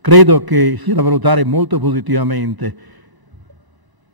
Credo che sia da valutare molto positivamente,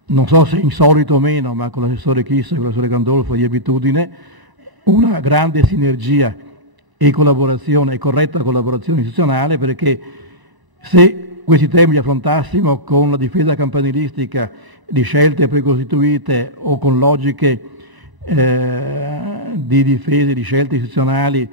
non so se insolito o meno, ma con l'assessore Chisso e con l'assessore Gandolfo di abitudine, una grande sinergia e collaborazione e corretta collaborazione istituzionale, perché se questi temi li affrontassimo con la difesa campanilistica di scelte precostituite o con logiche di difesa di scelte istituzionali,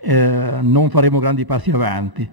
non faremo grandi passi avanti.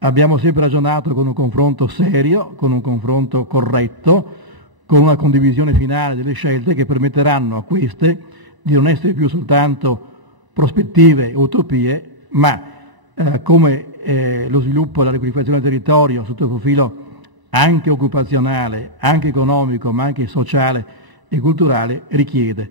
Abbiamo sempre ragionato con un confronto serio, con un confronto corretto, con una condivisione finale delle scelte che permetteranno a queste di non essere più soltanto prospettive e utopie, ma come lo sviluppo e la riqualificazione del territorio sotto il profilo anche occupazionale, anche economico, ma anche sociale e culturale richiede.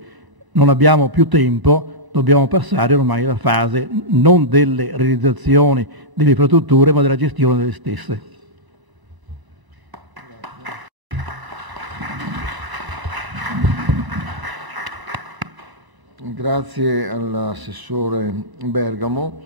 Non abbiamo più tempo, dobbiamo passare ormai alla fase non delle realizzazioni delle infrastrutture, ma della gestione delle stesse. Grazie all'assessore Bergamo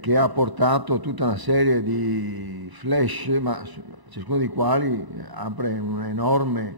che ha portato tutta una serie di flash, ma ciascuno dei quali apre un'enorme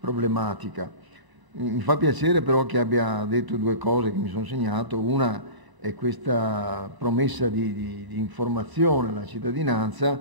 problematica. Mi fa piacere però che abbia detto due cose che mi sono segnato. Una è questa promessa di informazione alla cittadinanza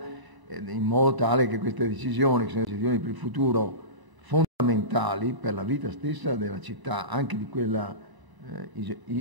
in modo tale che queste decisioni, che sono decisioni per il futuro fondamentali per la vita stessa della città, anche di quella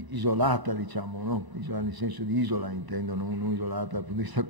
isolata, diciamo, no? Isola nel senso di isola, intendo, non isolata dal punto di vista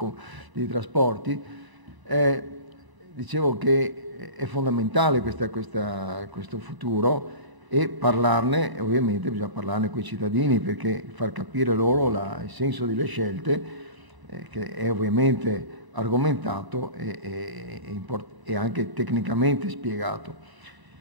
dei trasporti. Dicevo che è fondamentale questo futuro e parlarne, ovviamente bisogna parlarne con i cittadini, perché far capire loro il senso delle scelte, che è ovviamente argomentato e anche tecnicamente spiegato.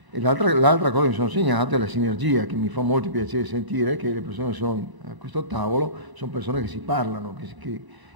E l'altra cosa che mi sono segnato è la sinergia, che mi fa molto piacere sentire che le persone che sono a questo tavolo sono persone che si parlano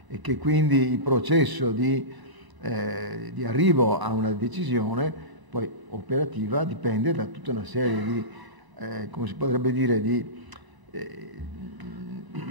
e che quindi il processo di arrivo a una decisione poi operativa dipende da tutta una serie di, come si potrebbe dire, di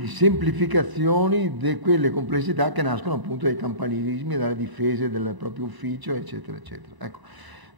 semplificazioni di quelle complessità che nascono appunto dai campanilismi, dalle difese del proprio ufficio, eccetera, eccetera. Ecco.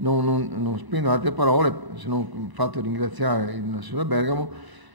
non spendo altre parole, se non il fatto di ringraziare l'assessore Bergamo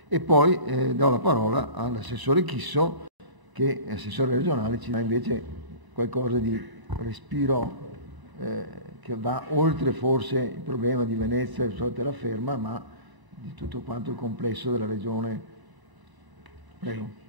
e poi do la parola all'assessore Chisso, che è assessore regionale, ci dà invece qualcosa di respiro che va oltre forse il problema di Venezia e sulla terraferma, ma di tutto quanto il complesso della regione. Prego.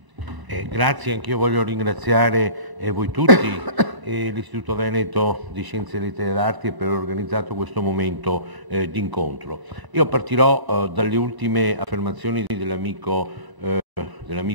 Grazie, anch'io voglio ringraziare voi tutti e l'Istituto Veneto di Scienze, Lettere ed Arti per aver organizzato questo momento di incontro. Io partirò dalle ultime affermazioni dell'amico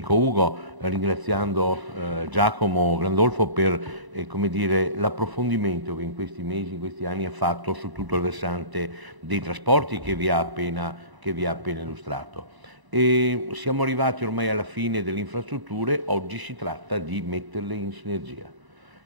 Ugo, ringraziando Giacomo Grandolfo per come dire, l'approfondimento che in questi mesi, in questi anni ha fatto su tutto il versante dei trasporti che vi ha appena illustrato. E siamo arrivati ormai alla fine delle infrastrutture, oggi si tratta di metterle in sinergia.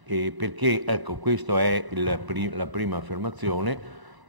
Perché, ecco, questa è la prima affermazione,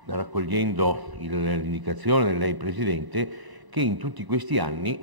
raccogliendo l'indicazione del lei Presidente, che in tutti questi anni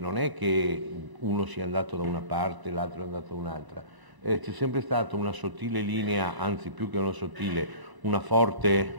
non è che uno sia andato da una parte e l'altro è andato da un'altra, c'è sempre stata una sottile linea, anzi più che una sottile, una forte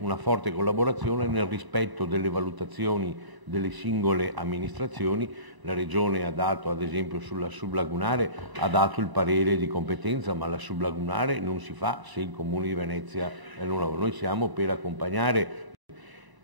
collaborazione nel rispetto delle valutazioni delle singole amministrazioni. La Regione ha dato, ad esempio sulla sublagunare, ha dato il parere di competenza, ma la sublagunare non si fa se il Comune di Venezia non lavora. Noi siamo per accompagnare.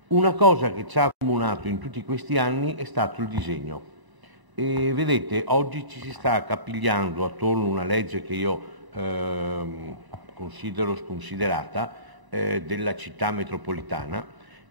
Una cosa che ci ha accomunato in tutti questi anni è stato il disegno. E vedete, oggi ci si sta accapigliando attorno a una legge che io considero sconsiderata, della città metropolitana,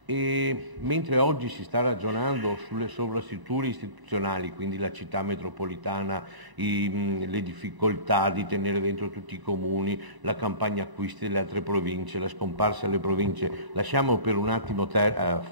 e mentre oggi si sta ragionando sulle sovrastrutture istituzionali, quindi la città metropolitana, le difficoltà di tenere dentro tutti i comuni, la campagna acquisti delle altre province, la scomparsa delle province, lasciamo per un attimo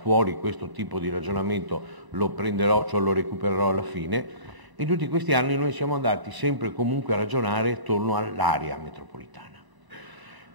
fuori questo tipo di ragionamento, lo prenderò, cioè lo recupererò alla fine. In tutti questi anni noi siamo andati sempre e comunque a ragionare attorno all'area metropolitana,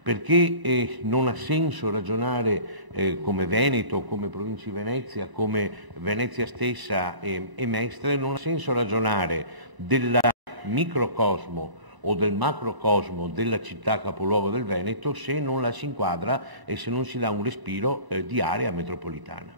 perché non ha senso ragionare come Veneto, come provincia di Venezia, come Venezia stessa e Mestre, non ha senso ragionare del microcosmo o del macrocosmo della città capoluogo del Veneto se non la si inquadra e se non si dà un respiro di area metropolitana.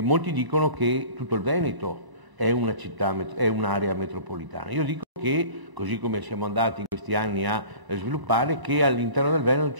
Molti dicono che tutto il Veneto è un'area metropolitana. Io dico che, così come siamo andati in questi anni a sviluppare, che all'interno del Veneto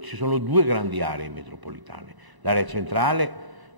ci sono due grandi aree metropolitane. L'area centrale,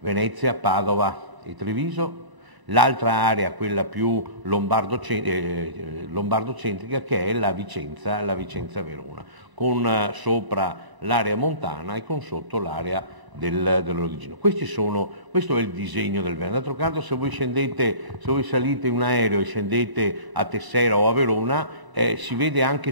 Venezia, Padova e Treviso, l'altra area, quella più lombardocentrica, che è la Vicenza-Verona, con sopra l'area montana e con sotto l'area dell'Origino. Questo è il disegno del Veneto. D'altro canto, se voi salite in un aereo e scendete a Tessera o a Verona, si vede anche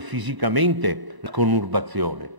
fisicamente la conurbazione.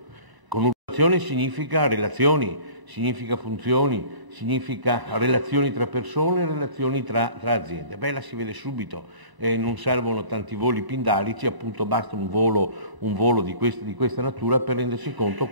Conurbazione significa relazioni, significa funzioni, significa relazioni tra persone, relazioni tra aziende. La si vede subito. Non servono tanti voli pindarici, appunto basta un volo di questa natura per rendersi conto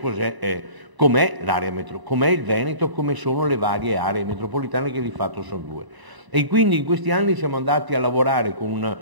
com'è l'area com'è il Veneto, come sono le varie aree metropolitane, che di fatto sono due. E quindi in questi anni siamo andati a lavorare con un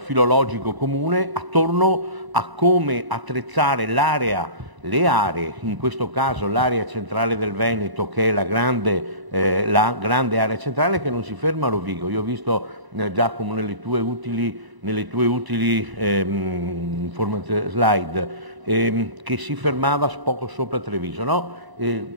filologico comune attorno a come attrezzare le aree, in questo caso l'area centrale del Veneto, che è la grande area centrale, che non si ferma a Rovigo. Io ho visto, Giacomo, nelle tue utili slide, che si fermava poco sopra Treviso, no?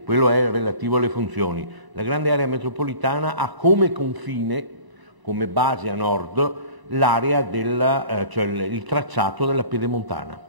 Quello è relativo alle funzioni. La grande area metropolitana ha come confine, come base a nord, l'area cioè il tracciato della Pedemontana,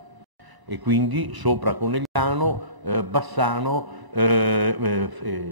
e quindi sopra Conegliano, Bassano,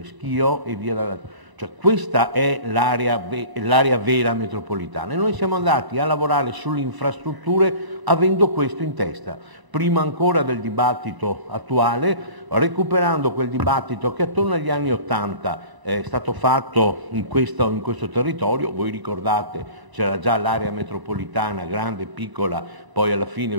Schio e via dalla... Cioè, questa è l'area vera metropolitana, e noi siamo andati a lavorare sulle infrastrutture avendo questo in testa, prima ancora del dibattito attuale, recuperando quel dibattito che attorno agli anni '80 è stato fatto in questo territorio. Voi ricordate, c'era già l'area metropolitana, grande, piccola, poi alla fine è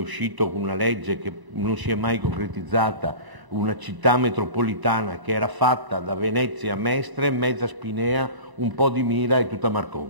uscito con una legge che non si è mai concretizzata, una città metropolitana che era fatta da Venezia a Mestre, mezza Spinea, un po' di Mira e tutta Marcon.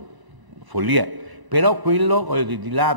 Follia. Però quello, di là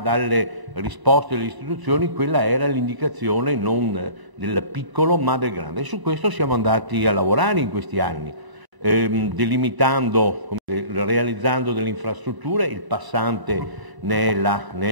risposte delle istituzioni, quella era l'indicazione non del piccolo ma del grande. E su questo siamo andati a lavorare in questi anni, delimitando, realizzando delle infrastrutture. Il passante ne è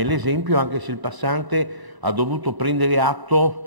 l'esempio, anche se il passante ha dovuto prendere atto,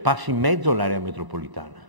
passa in mezzo all'area metropolitana,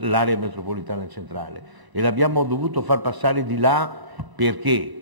l'area metropolitana centrale, e l'abbiamo dovuto far passare di là perché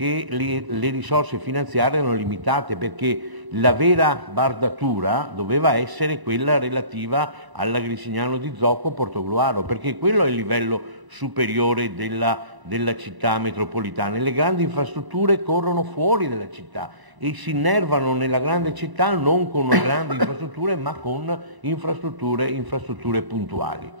le risorse finanziarie erano limitate, perché la vera bardatura doveva essere quella relativa all'Agrissignano di Zocco, Portogruaro, perché quello è il livello superiore della città metropolitana, e le grandi infrastrutture corrono fuori dalla città e si innervano nella grande città non con grandi infrastrutture ma con infrastrutture puntuali.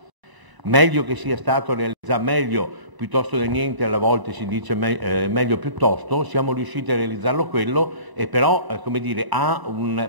Meglio che sia stato realizzato, meglio piuttosto di niente, alla volte si dice meglio piuttosto, siamo riusciti a realizzarlo quello, e però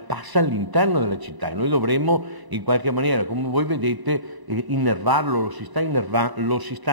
passa all'interno della città, e noi dovremmo in qualche maniera, come voi vedete, innervarlo, lo si sta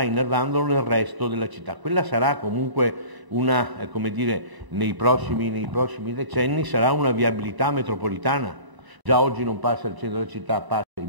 innervando nel resto della città. Quella sarà comunque nei prossimi decenni sarà una viabilità metropolitana. Già oggi non passa il centro della città, passa ai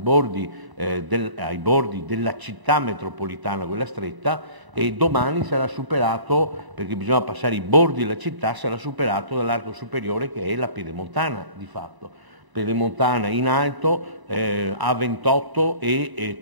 bordi della città metropolitana, quella stretta, e domani sarà superato, perché bisogna passare i bordi della città, sarà superato dall'arco superiore, che è la Pedemontana di fatto. Pedemontana in alto, A28 e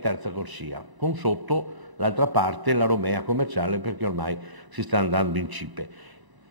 terza corsia, con sotto l'altra parte la Romea commerciale, perché ormai si sta andando in cipe.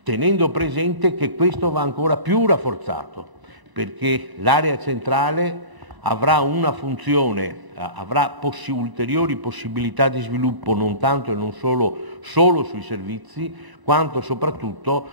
Tenendo presente che questo va ancora più rafforzato, perché l'area centrale avrà una funzione, avrà ulteriori possibilità di sviluppo, non tanto e non solo sui servizi, quanto soprattutto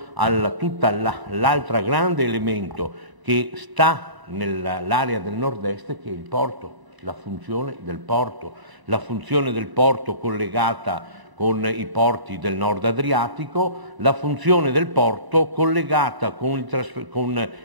tutta l'altro grande elemento che sta nell'area del nord-est, che è il porto, la funzione del porto collegata con i porti del nord Adriatico, la funzione del porto collegata con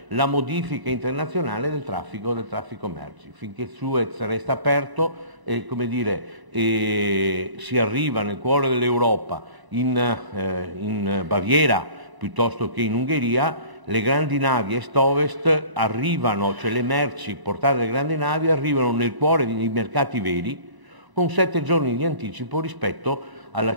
la modifica internazionale del traffico merci. Finché Suez resta aperto, si arriva nel cuore dell'Europa, in Baviera piuttosto che in Ungheria, le grandi navi est-ovest arrivano, cioè le merci portate dalle grandi navi arrivano nel cuore dei mercati veri con 7 giorni di anticipo rispetto alla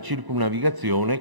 circumnavigazione,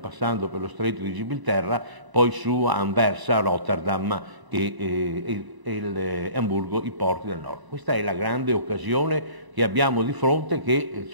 passando per lo Stretto di Gibilterra, poi su Anversa, Rotterdam e Amburgo, i porti del nord. Questa è la grande occasione che abbiamo di fronte, che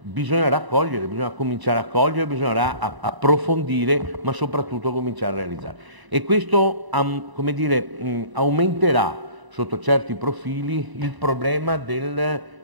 bisognerà cogliere, bisogna cominciare a cogliere, bisognerà approfondire, ma soprattutto cominciare a realizzare. E questo aumenterà sotto certi profili il problema delle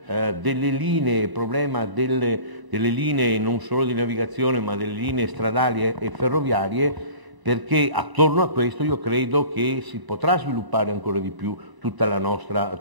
linee, il problema delle linee non solo di navigazione ma delle linee stradali e ferroviarie, perché attorno a questo io credo che si potrà sviluppare ancora di più tutta la nostra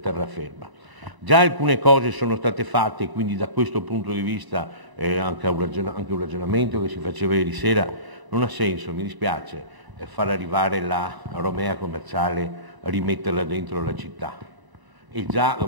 terraferma. Già alcune cose sono state fatte, quindi da questo punto di vista anche un ragionamento che si faceva ieri sera non ha senso, mi dispiace far arrivare la Romea commerciale, rimetterla dentro la città. E già,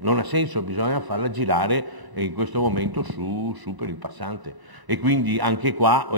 non ha senso, bisogna farla girare in questo momento su per il passante. E quindi anche qua,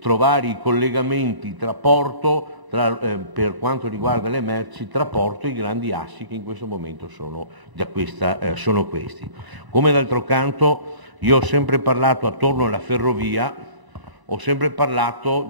trovare i collegamenti tra porto, per quanto riguarda le merci, tra porto e i grandi assi che in questo momento sono questi. Come d'altro canto, io ho sempre parlato attorno alla ferrovia, ho sempre parlato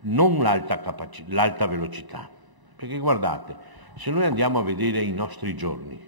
non l'alta velocità. Perché guardate, se noi andiamo a vedere i nostri giorni,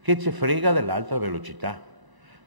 che ci frega dell'alta velocità?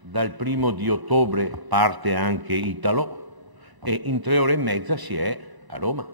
Dal 1° di ottobre parte anche Italo e in 3 ore e mezza si è a Roma.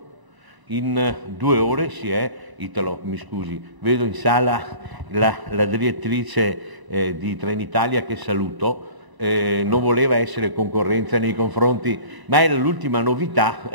In 2 ore si è Italo, mi scusi, vedo in sala la direttrice di Trenitalia, che saluto, non voleva essere concorrenza nei confronti, ma è l'ultima novità,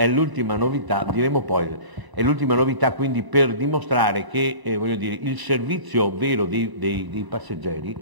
diremo poi, è l'ultima novità, quindi per dimostrare che il servizio vero dei passeggeri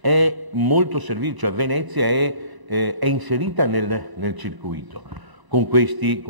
è molto servizio, cioè Venezia è inserita nel circuito. Con questi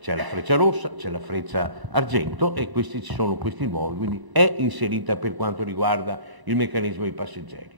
c'è la freccia rossa, c'è la freccia argento e ci sono questi nuovi, quindi è inserita per quanto riguarda il meccanismo dei passeggeri.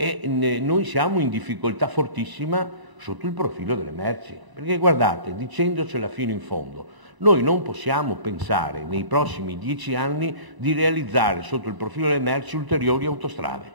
E noi siamo in difficoltà fortissima sotto il profilo delle merci. Perché guardate, dicendocela fino in fondo, noi non possiamo pensare nei prossimi 10 anni di realizzare sotto il profilo delle merci ulteriori autostrade.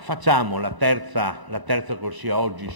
Facciamo la terza corsia oggi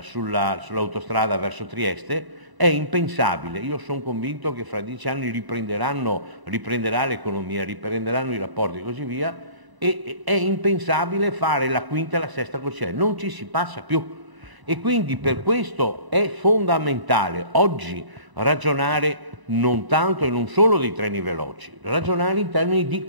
sull'autostrada verso Trieste, è impensabile. Io sono convinto che fra 10 anni riprenderà l'economia, riprenderanno i rapporti e così via, e è impensabile fare la quinta e la sesta corsia, non ci si passa più. E quindi per questo è fondamentale oggi ragionare non tanto e non solo dei treni veloci, ragionare in termini di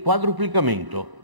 quadruplicamento.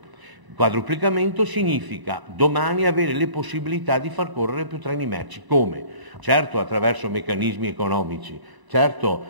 Quadruplicamento significa domani avere le possibilità di far correre più treni merci. Come? Certo attraverso meccanismi economici, certo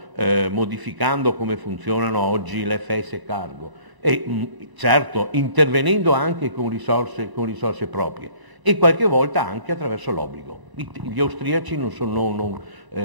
modificando come funzionano oggi l'FS Cargo e certo intervenendo anche con risorse proprie e qualche volta anche attraverso l'obbligo. Gli austriaci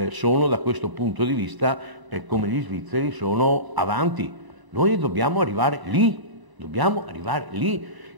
sono da questo punto di vista, come gli svizzeri, sono avanti. Noi dobbiamo arrivare lì.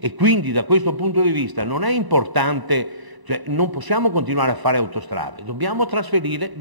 E quindi da questo punto di vista non è importante, cioè non possiamo continuare a fare autostrade, dobbiamo trasferire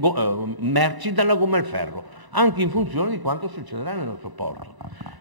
merci dalla gomma al ferro, anche in funzione di quanto succederà nel nostro porto.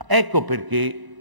Ecco perché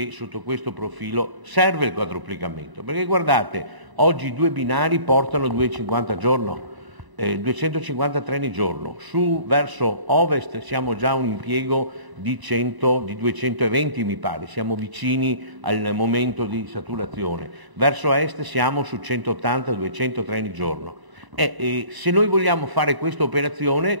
sotto questo profilo serve il quadruplicamento, perché guardate, oggi 2 binari portano 250 giorno, 250 treni giorno, su verso ovest siamo già a un impiego di 220 mi pare, siamo vicini al momento di saturazione, verso est siamo su 180-200 treni giorno. Se noi vogliamo fare questa operazione,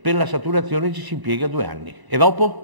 per la saturazione ci si impiega 2 anni. E dopo?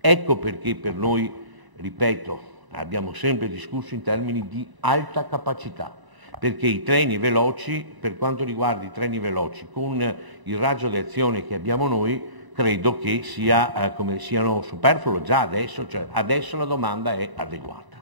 Ecco perché per noi, ripeto, abbiamo sempre discusso in termini di alta capacità, perché i treni veloci, per quanto riguarda i treni veloci, con il raggio di azione che abbiamo noi, credo che siano superfluo già adesso, cioè adesso la domanda è adeguata.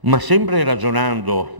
Ma sempre ragionando,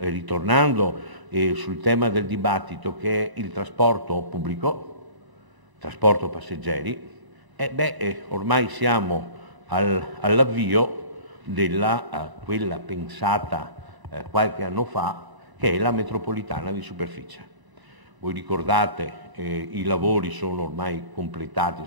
ritornando sul tema del dibattito che è il trasporto pubblico, trasporto passeggeri, ormai siamo all'avvio della quella pensata qualche anno fa, che è la metropolitana di superficie. Voi ricordate, i lavori sono ormai completati,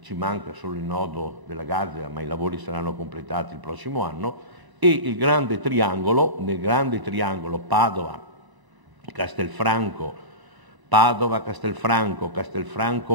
ci manca solo il nodo della Gazzera, ma i lavori saranno completati il prossimo anno, e nel grande triangolo Padova, Castelfranco,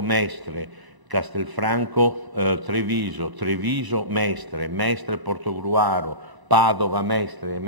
Mestre, Castelfranco Treviso, Treviso Mestre, Mestre Portogruaro, Padova Mestre,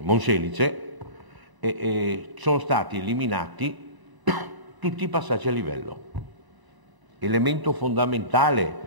Monselice, sono stati eliminati tutti i passaggi a livello. Elemento fondamentale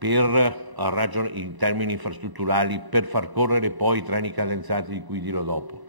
in termini infrastrutturali per far correre poi i treni cadenzati di cui dirò dopo.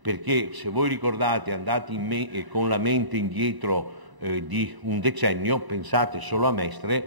Perché se voi ricordate, andati con la mente indietro di un decennio, pensate solo a Mestre,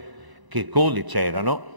che code c'erano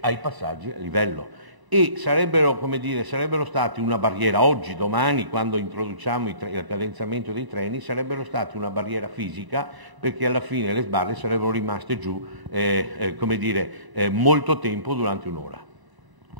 ai passaggi a livello. E sarebbero stati una barriera oggi, domani, quando introduciamo il cadenzamento dei treni, sarebbero stati una barriera fisica, perché alla fine le sbarre sarebbero rimaste giù, molto tempo durante un'ora.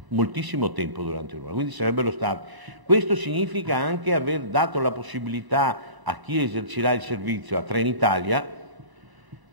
Moltissimo tempo durante un'ora, quindi sarebbero stati. Questo significa anche aver dato la possibilità a chi esercirà il servizio a Trenitalia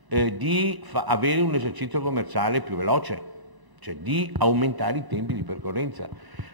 di avere un esercizio commerciale più veloce, cioè di aumentare i tempi di percorrenza,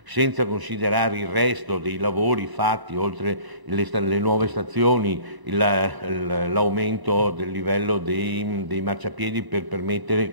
senza considerare il resto dei lavori fatti, oltre le nuove stazioni, l'aumento del livello dei marciapiedi per permettere,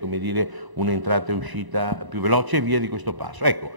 un'entrata e uscita più veloce e via di questo passo. Ecco,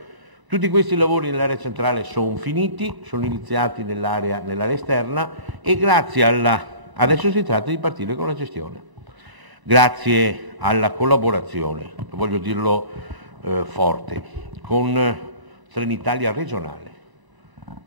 tutti questi lavori nell'area centrale sono finiti, sono iniziati nell'area esterna e adesso si tratta di partire con la gestione. Grazie alla collaborazione, voglio dirlo forte, con Trenitalia regionale.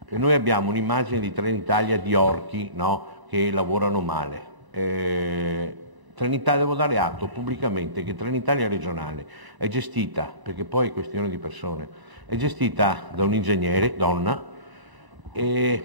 E noi abbiamo un'immagine di Trenitalia di orchi, no? Che lavorano male. Devo dare atto pubblicamente che Trenitalia regionale è gestita, perché poi è questione di persone, è gestita da un ingegnere, donna, che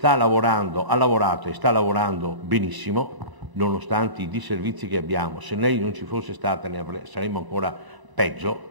ha lavorato e sta lavorando benissimo, nonostante i disservizi che abbiamo. Se lei non ci fosse stata saremmo ancora peggio.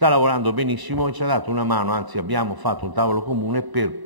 sta lavorando benissimo e ci ha dato una mano, anzi abbiamo fatto un tavolo comune per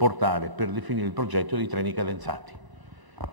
definire il progetto dei treni cadenzati.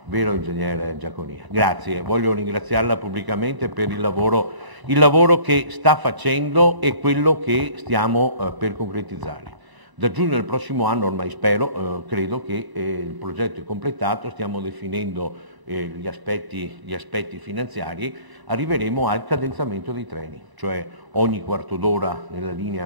Vero ingegnere Giaconia? Grazie, voglio ringraziarla pubblicamente per il lavoro che sta facendo e quello che stiamo per concretizzare. Da giugno del prossimo anno, ormai spero, credo che il progetto è completato, stiamo definendo gli aspetti finanziari, arriveremo al cadenzamento dei treni, cioè ogni quarto d'ora nella linea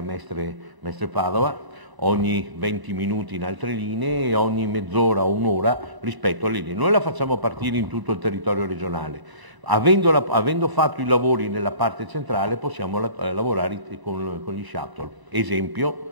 Mestre-Padova, ogni 20 minuti in altre linee e ogni mezz'ora o un'ora rispetto alle linee. Noi la facciamo partire in tutto il territorio regionale. Avendo fatto i lavori nella parte centrale possiamo lavorare con gli shuttle. Esempio,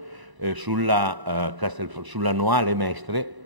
sull'annuale Mestre,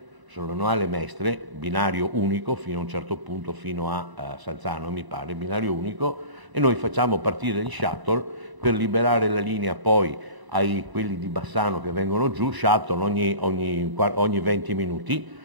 binario unico fino a un certo punto, fino a Salzano mi pare, binario unico, e noi facciamo partire gli shuttle per liberare la linea poi ai quelli di Bassano che vengono giù, shuttle ogni 20 minuti,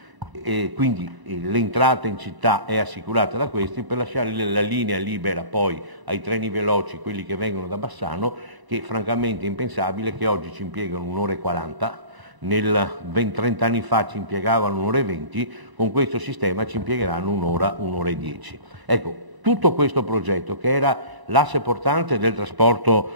e quindi l'entrata in città è assicurata da questi per lasciare la linea libera poi ai treni veloci, quelli che vengono da Bassano, che francamente è impensabile che oggi ci impiegano 1 ora e 40, 30 anni fa ci impiegavano 1 ora e 20, con questo sistema ci impiegheranno 1 ora e 10. Ecco, tutto questo progetto, che era l'asse portante del trasporto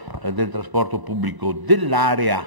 pubblico dell'area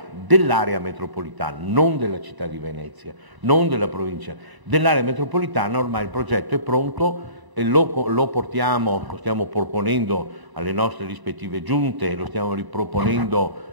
metropolitana, non della città di Venezia, non della provincia, dell'area metropolitana, ormai il progetto è pronto e lo stiamo proponendo alle nostre rispettive giunte, lo stiamo riproponendo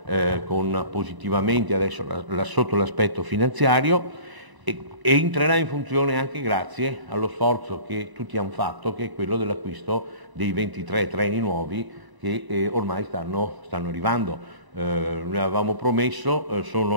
positivamente adesso sotto l'aspetto finanziario, e entrerà in funzione anche grazie allo sforzo che tutti hanno fatto, che è quello dell'acquisto dei 23 treni nuovi che ormai stanno arrivando. Noi avevamo promesso,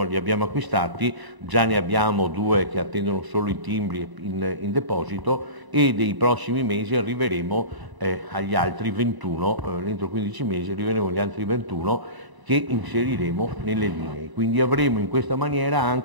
li abbiamo acquistati, già ne abbiamo 2 che attendono solo i timbri in deposito, e dei prossimi mesi arriveremo agli altri 21, entro 15 mesi arriveremo agli altri 21 che inseriremo nelle linee. Quindi avremo in questa maniera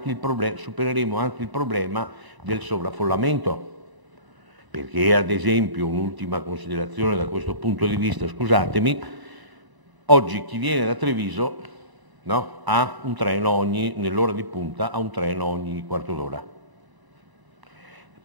supereremo anche il problema del sovraffollamento, perché ad esempio, un'ultima considerazione da questo punto di vista, scusatemi, oggi chi viene da Treviso, no, ha un treno nell'ora di punta, ha un treno ogni quarto d'ora.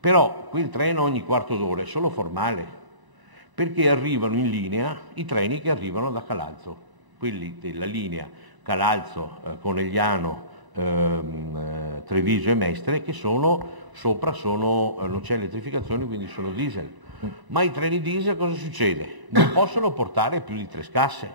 Però quel treno ogni quarto d'ora è solo formale, perché arrivano in linea i treni che arrivano da Calalzo, quelli della linea Calalzo-Conegliano, Treviso e Mestre, che non c'è elettrificazione, quindi sono diesel. Ma i treni diesel cosa succede? Non possono portare più di 3 scasse,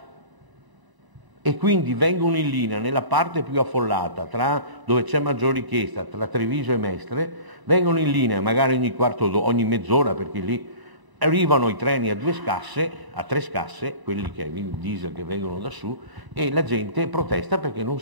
e quindi vengono in linea nella parte più affollata, dove c'è maggior richiesta, tra Treviso e Mestre, vengono in linea magari ogni mezz'ora, perché lì arrivano i treni a 2 scasse, a 3 scasse, quelli che diesel che vengono da su, e la gente protesta perché non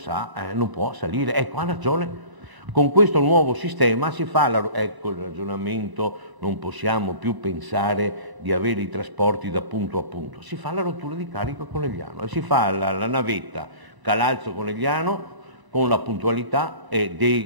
può salire. Ecco, ha ragione. Con questo nuovo sistema si fa ecco il ragionamento, non possiamo più pensare di avere i trasporti da punto a punto. Si fa la rottura di carico a Conegliano e si fa la navetta Calalzo-Conegliano con la puntualità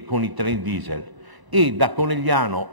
con i treni diesel, e da Conegliano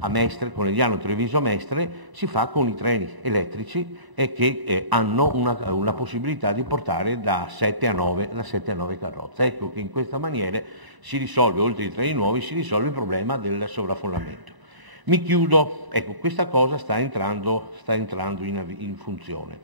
a Mestre, Conegliano Treviso Mestre, si fa con i treni elettrici che hanno una possibilità di portare da 7 a 9 carrozze. Ecco che in questa maniera si risolve, oltre ai treni nuovi, si risolve il problema del sovraffollamento. Mi chiudo, ecco, questa cosa sta entrando in funzione,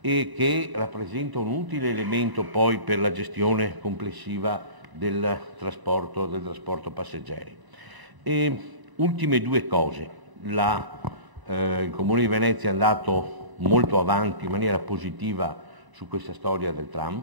e che rappresenta un utile elemento poi per la gestione complessiva del trasporto passeggeri. Ultime 2 cose. Il Comune di Venezia è andato molto avanti in maniera positiva su questa storia del tram,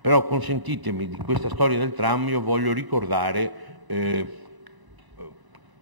però consentitemi, di questa storia del tram io voglio ricordare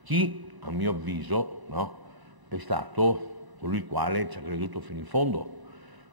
chi, a mio avviso, no, è stato colui il quale ci ha creduto fino in fondo.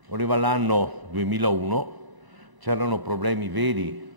Voleva l'anno 2001, c'erano problemi veri.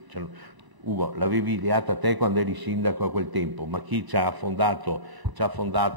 Ugo, l'avevi ideata te quando eri sindaco a quel tempo, ma chi ci ha fondato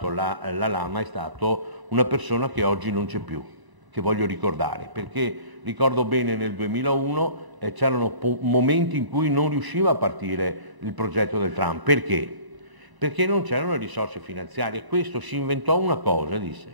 la Lama è stato una persona che oggi non c'è più, che voglio ricordare, perché ricordo bene nel 2001 c'erano momenti in cui non riusciva a partire il progetto del tram. Perché? Perché non c'erano le risorse finanziarie. Questo si inventò una cosa, disse: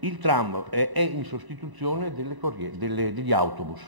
il tram è in sostituzione degli autobus.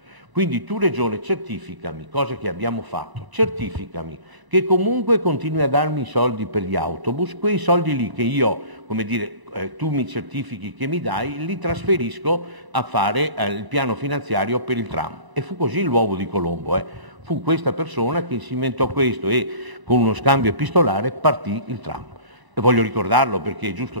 Quindi tu Regione certificami, cosa che abbiamo fatto, certificami che comunque continui a darmi i soldi per gli autobus, quei soldi lì che io, come dire, tu mi certifichi che mi dai, li trasferisco a fare il piano finanziario per il tram. E fu così l'uovo di Colombo. Fu questa persona che si inventò questo e con uno scambio epistolare partì il tram. E voglio ricordarlo perché è giusto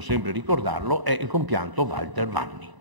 sempre ricordarlo, è il compianto Walter Vanni.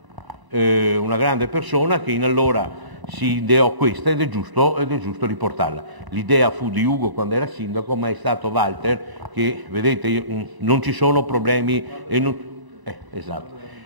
Una grande persona che in allora si ideò questa ed è giusto riportarla. L'idea fu di Ugo quando era sindaco, ma è stato Walter che, vedete, non ci sono problemi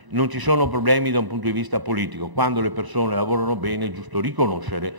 non ci sono problemi da un punto di vista politico. Quando le persone lavorano bene è giusto riconoscere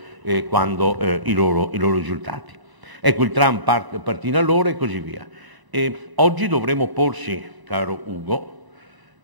quando i loro risultati. Ecco, il tram partì in allora e così via. E oggi dovremo porsi, caro Ugo,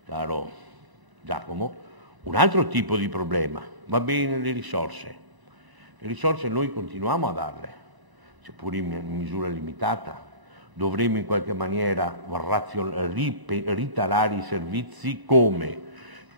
caro Giacomo, un altro tipo di problema. Va bene le risorse. Le risorse noi continuiamo a darle, seppur in misura limitata. Dovremo in qualche maniera ritarare i servizi come?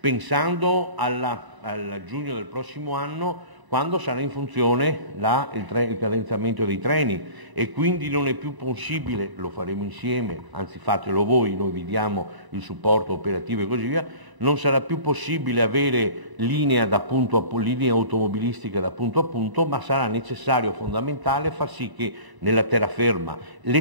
Pensando al giugno del prossimo anno, quando sarà in funzione il cadenzamento dei treni e quindi non è più possibile, lo faremo insieme, anzi fatelo voi, noi vi diamo il supporto operativo e così via, non sarà più possibile avere linee automobilistiche da punto a punto, ma sarà necessario, fondamentale, far sì che nella terraferma le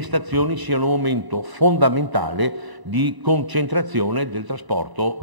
stazioni siano un momento fondamentale di concentrazione del trasporto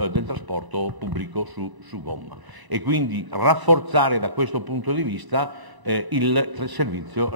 pubblico su gomma e quindi rafforzare da questo punto di vista il servizio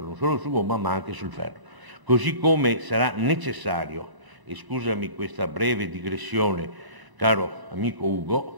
non solo su gomma ma anche sul ferro. Così come sarà necessario, e scusami questa breve digressione, caro amico Ugo,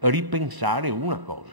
ripensare una cosa.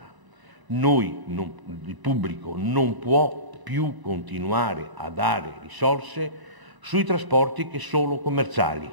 Il pubblico non può più continuare a dare risorse sui trasporti che sono commerciali,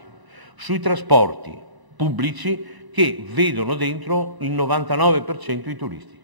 sui trasporti pubblici che vedono dentro il 99% dei turisti.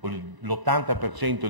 L'80%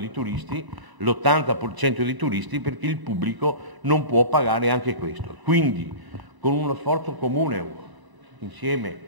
di turisti perché il pubblico non può pagare anche questo. Quindi, con uno sforzo comune, insieme,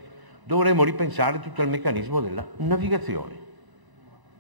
dovremo ripensare tutto il meccanismo della navigazione,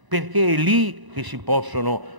perché è lì che si può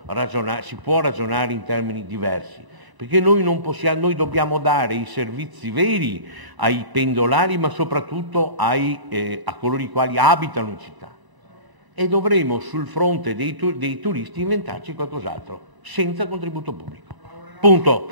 ragionare in termini diversi, perché noi dobbiamo dare i servizi veri ai pendolari, ma soprattutto a coloro i quali abitano in città, e dovremo sul fronte dei turisti inventarci qualcos'altro, senza contributo pubblico. Punto.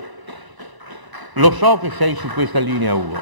Lo so che sei su questa linea, Ugo,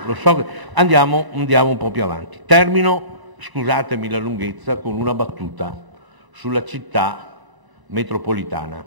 andiamo un po' più avanti. Termino, scusatemi la lunghezza, con una battuta sulla città metropolitana.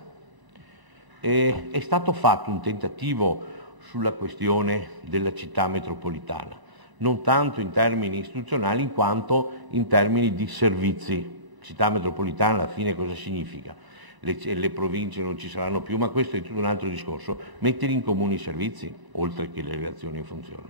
È stato fatto un tentativo sulla questione della città metropolitana, non tanto in termini istituzionali quanto in termini di servizi. Città metropolitana alla fine cosa significa? Le province non ci saranno più, ma questo è tutto un altro discorso, mettere in comune i servizi, oltre che le relazioni in funzione.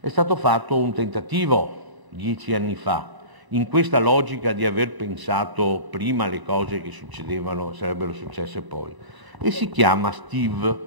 È stato fatto un tentativo 10 anni fa, in questa logica di aver pensato prima le cose che sarebbero successe poi, e si chiama STIV.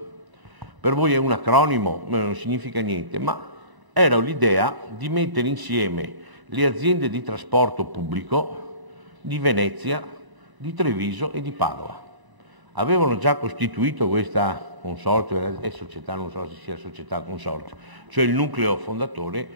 Per voi è un acronimo, non significa niente, ma era l'idea di mettere insieme le aziende di trasporto pubblico di Venezia, di Treviso e di Padova. Avevano già costituito questa consorzio, è società, non so se sia società consorzio, cioè il nucleo fondatore,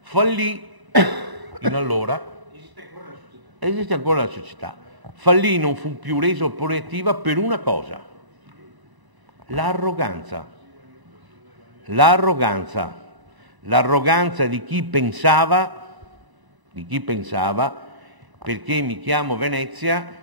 fallì in allora, esiste ancora la società, fallì, non fu più reso operativa per una cosa, l'arroganza di chi pensava, perché mi chiamo Venezia,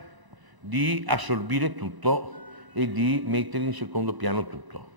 di assorbire tutto e di mettere in secondo piano tutto.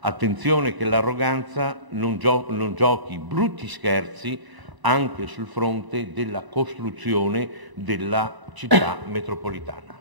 Attenzione che l'arroganza non giochi brutti scherzi anche sul fronte della costruzione della città metropolitana.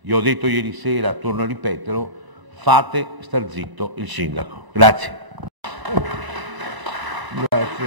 Io ho detto ieri sera, torno a ripeterlo, fate star zitto il sindaco. Grazie. Grazie.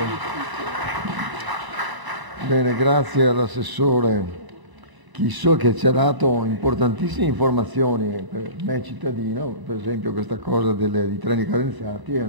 Bene, grazie all'assessore Chisso che ci ha dato importantissime informazioni per me cittadino, per esempio questa cosa di treni cadenziati è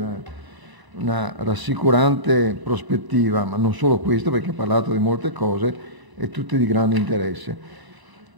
una rassicurante prospettiva, ma non solo questo, perché ha parlato di molte cose e tutte di grande interesse.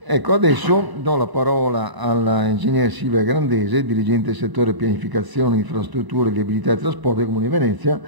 Ecco, adesso do la parola all'ingegnere Silvia Grandese, dirigente del settore pianificazione, infrastrutture, viabilità e trasporto del Comune di Venezia,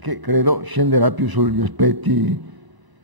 che credo scenderà più sugli aspetti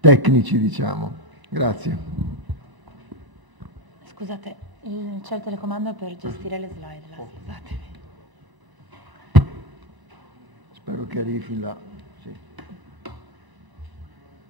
tecnici, diciamo. Grazie. Scusate, c'è il telecomando per gestire le slide, scusatemi. Spero che arrivi fin là. Sì.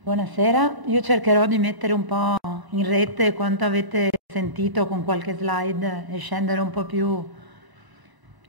Buonasera, io cercherò di mettere un po' in rete quanto avete sentito con qualche slide e scendere un po' più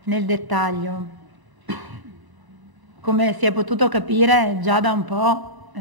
nel dettaglio. Come si è potuto capire, già da un po'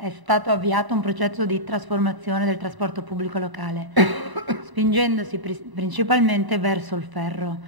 è stato avviato un processo di trasformazione del trasporto pubblico locale, spingendosi principalmente verso il ferro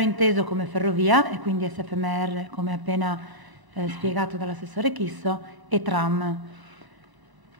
inteso come ferrovia e quindi SFMR, come appena spiegato dall'assessore Chisso, e tram.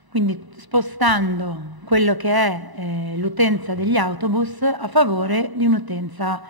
Quindi spostando quello che è l'utenza degli autobus a favore di un'utenza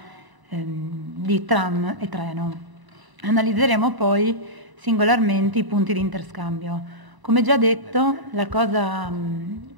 di tram e treno. Analizzeremo poi singolarmente i punti di interscambio. Come già detto, la cosa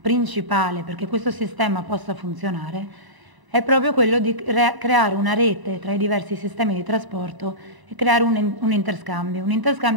principale perché questo sistema possa funzionare è proprio quello di creare una rete tra i diversi sistemi di trasporto e creare un interscambio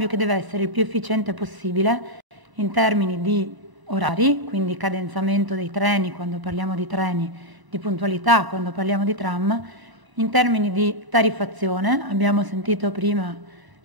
che deve essere il più efficiente possibile in termini di orari, quindi cadenzamento dei treni quando parliamo di treni, di puntualità quando parliamo di tram, in termini di tariffazione. Abbiamo sentito prima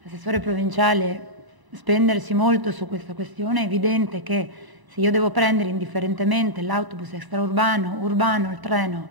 l'assessore provinciale spendersi molto su questa questione. È evidente che se io devo prendere indifferentemente l'autobus extraurbano, urbano, il treno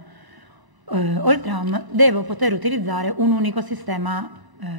o il tram, devo poter utilizzare un unico sistema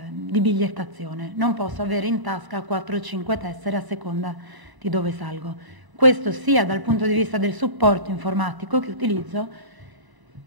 di bigliettazione. Non posso avere in tasca 4 o 5 tessere a seconda di dove salgo. Questo sia dal punto di vista del supporto informatico che utilizzo,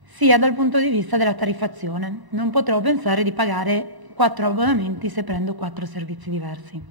sia dal punto di vista della tariffazione. Non potrò pensare di pagare 4 abbonamenti se prendo 4 servizi diversi.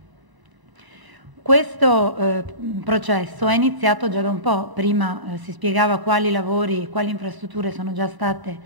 Questo processo è iniziato già da un po'. Prima si spiegava quali lavori, quali infrastrutture sono già state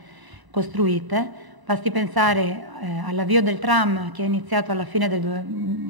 costruite. Basti pensare all'avvio del tram che è iniziato che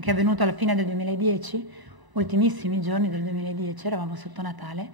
è avvenuto alla fine del 2010, ultimissimi giorni del 2010, eravamo sotto Natale,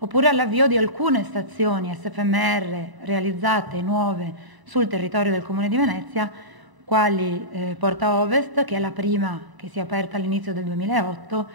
oppure all'avvio di alcune stazioni SFMR realizzate nuove sul territorio del Comune di Venezia, quali Porta Ovest, che è la prima che si è aperta all'inizio del 2008,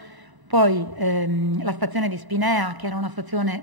poi la stazione di Spinea, che era una stazione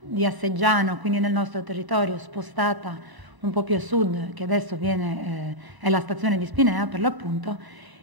di Asseggiano, quindi nel nostro territorio, spostata un po' più a sud, che adesso è la stazione di Spinea per l'appunto,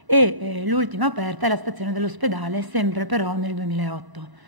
e l'ultima aperta è la stazione dell'ospedale, sempre però nel 2008.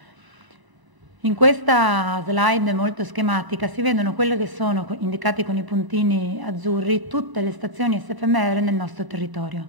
In questa slide molto schematica si vedono quelle che sono indicate con i puntini azzurri tutte le stazioni SFMR nel nostro territorio.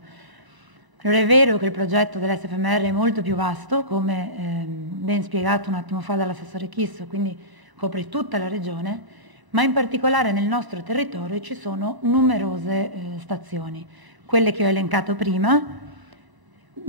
Allora è vero che il progetto dell'SFMR è molto più vasto, come ben spiegato un attimo fa dall'assessore Chisso, quindi copre tutta la regione, ma in particolare nel nostro territorio ci sono numerose stazioni. Quelle che ho elencato prima,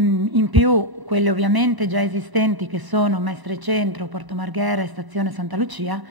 in più quelle ovviamente già esistenti che sono Mestre Centro, Porto Marghera e Stazione Santa Lucia,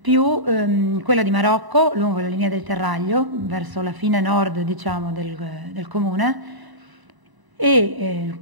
più quella di Marocco lungo la linea del Terraglio, verso la fine nord diciamo del comune, e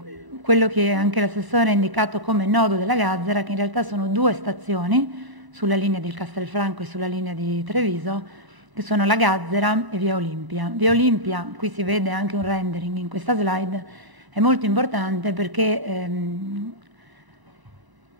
quello che anche l'assessore ha indicato come nodo della Gazzera, che in realtà sono 2 stazioni sulla linea di Castelfranco e sulla linea di Treviso, che sono la Gazzera e Via Olimpia. Via Olimpia, qui si vede anche un rendering in questa slide, è molto importante perché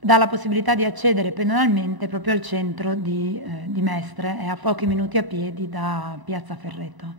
dà la possibilità di accedere pedonalmente proprio al centro di Mestre, è a pochi minuti a piedi da Piazza Ferreto,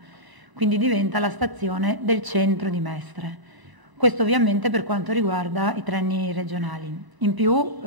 quindi diventa la stazione del centro di Mestre. Questo ovviamente per quanto riguarda i treni regionali. In più,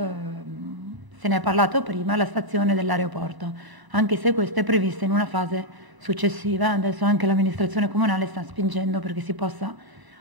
se ne è parlato prima, la stazione dell'aeroporto, anche se questa è prevista in una fase successiva. Adesso anche l'amministrazione comunale sta spingendo perché si possa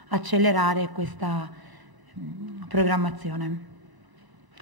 accelerare questa programmazione.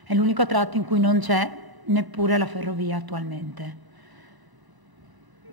È l'unico tratto in cui non c'è neppure la ferrovia attualmente.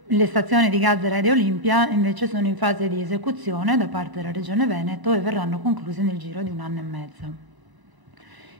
Le stazioni di Gazzera e di Olimpia invece sono in fase di esecuzione da parte della Regione Veneto e verranno concluse nel giro di 1 anno e mezzo.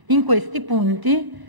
In questi punti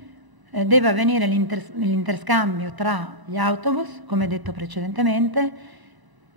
deve avvenire l'interscambio tra gli autobus, come detto precedentemente,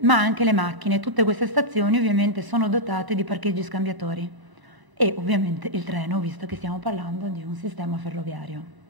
ma anche le macchine. Tutte queste stazioni ovviamente sono dotate di parcheggi scambiatori e ovviamente il treno, visto che stiamo parlando di un sistema ferroviario.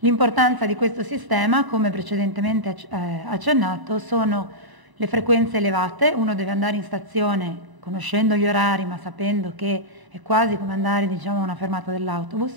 L'importanza di questo sistema, come precedentemente accennato, sono le frequenze elevate. Uno deve andare in stazione conoscendo gli orari ma sapendo che è quasi come andare, diciamo, a una fermata dell'autobus.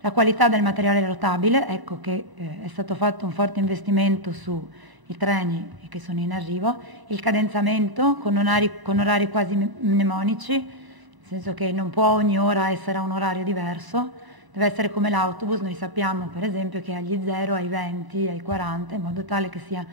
La qualità del materiale rotabile, ecco che è stato fatto un forte investimento sui treni che sono in arrivo. Il cadenzamento con orari quasi mnemonici, nel senso che non può ogni ora essere a un orario diverso, deve essere come l'autobus. Noi sappiamo per esempio che agli 0, ai 20, ai 40, in modo tale che sia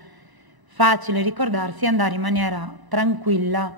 facile ricordarsi e andare in maniera tranquilla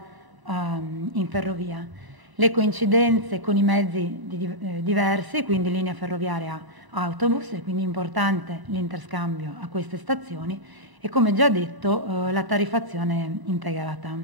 in ferrovia. Le coincidenze con i mezzi diversi, quindi linea ferroviaria autobus, e quindi importante l'interscambio a queste stazioni, e come già detto la tariffazione integrata.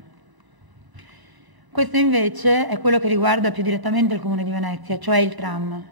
Questo invece è quello che riguarda più direttamente il Comune di Venezia, cioè il tram.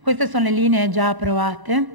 Queste sono le linee già approvate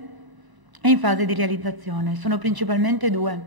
e in fase di realizzazione. Sono principalmente due,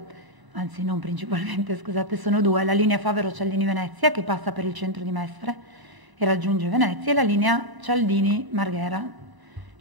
anzi non principalmente, scusate, sono due: la linea Favero-Cialdini-Venezia, che passa per il centro di Mestre e raggiunge Venezia, e la linea Cialdini-Marghera,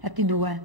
la T2,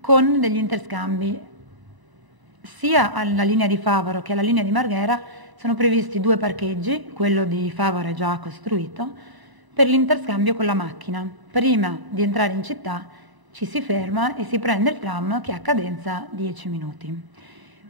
con degli interscambi. Sia alla linea di Favaro che alla linea di Marghera sono previsti due parcheggi, quello di Favaro è già costruito, per l'interscambio con la macchina. Prima di entrare in città ci si ferma e si prende il tram, che ha cadenza 10 minuti.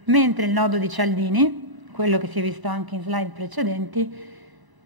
Mentre il nodo di Cialdini, quello che si è visto anche in slide precedenti,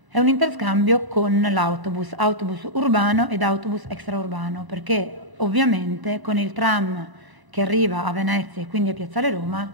è un interscambio con l'autobus, autobus urbano ed autobus extraurbano, perché ovviamente con il tram che arriva a Venezia e quindi a Piazzale Roma,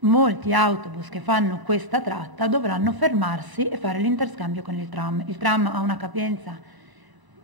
molti autobus che fanno questa tratta dovranno fermarsi e fare l'interscambio con il tram. Il tram ha una capienza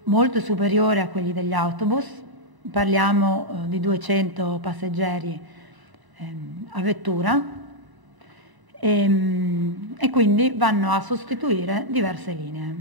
molto superiore a quelli degli autobus, parliamo di 200 passeggeri a vettura, e quindi vanno a sostituire diverse linee.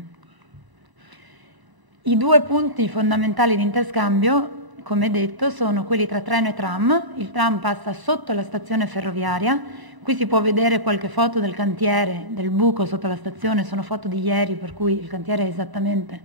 I due punti fondamentali di interscambio, come detto, sono quelli tra treno e tram. Il tram passa sotto la stazione ferroviaria. Qui si può vedere qualche foto del cantiere, del buco sotto la stazione, sono foto di ieri, per cui il cantiere è esattamente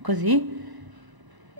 così.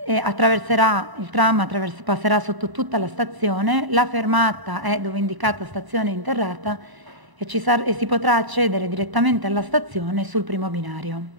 E il tram passerà sotto tutta la stazione. La fermata è dove è indicata stazione interrata e si potrà accedere direttamente alla stazione sul primo binario.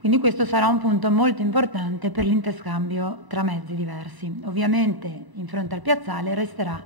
Quindi questo sarà un punto molto importante per l'interscambio tra mezzi diversi. Ovviamente in fronte al piazzale resterà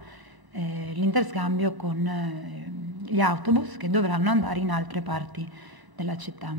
l'interscambio con gli autobus che dovranno andare in altre parti della città.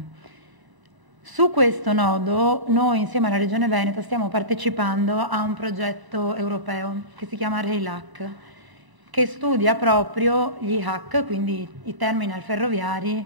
Su questo nodo noi insieme alla Regione Veneto stiamo partecipando a un progetto europeo che si chiama RailHack, che studia proprio gli hack, quindi i terminal ferroviari,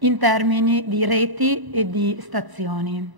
in termini di reti e di stazioni.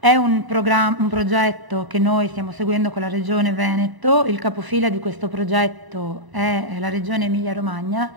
È un progetto che noi stiamo seguendo con la Regione Veneto. Il capofila di questo progetto è la Regione Emilia-Romagna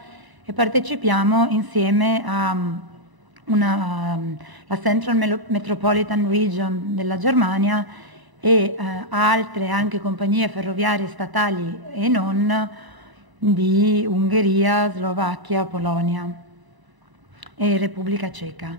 e partecipiamo insieme alla Central Metropolitan Region della Germania e a altre anche compagnie ferroviarie statali e non di Ungheria, Slovacchia, Polonia e Repubblica Ceca.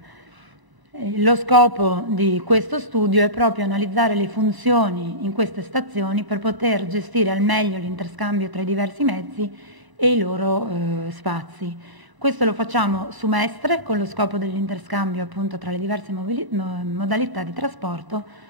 Lo scopo di questo studio è proprio analizzare le funzioni in queste stazioni per poter gestire al meglio l'interscambio tra i diversi mezzi e i loro spazi. Questo lo facciamo su Mestre con lo scopo dell'interscambio appunto tra le diverse modalità di trasporto,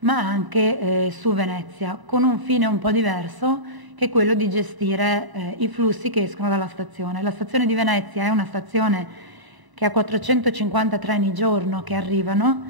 ma anche su Venezia, con un fine un po' diverso, che è quello di gestire i flussi che escono dalla stazione. La stazione di Venezia è una stazione che ha 450 treni giorno che arrivano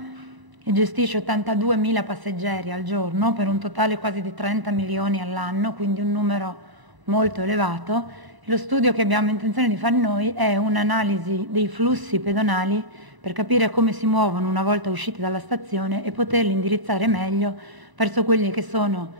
e gestisce 82.000 passeggeri al giorno per un totale quasi di 30 milioni all'anno, quindi un numero molto elevato. Lo studio che abbiamo intenzione di fare noi è un'analisi dei flussi pedonali per capire come si muovono una volta usciti dalla stazione e poterli indirizzare meglio verso quelli che sono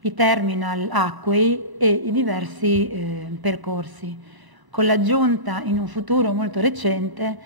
i terminal acquei e i diversi percorsi, con l'aggiunta in un futuro molto recente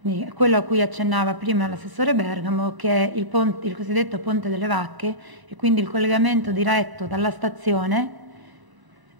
di quello a cui accennava prima l'assessore Bergamo, che è il cosiddetto Ponte delle Vacche, e quindi il collegamento diretto dalla stazione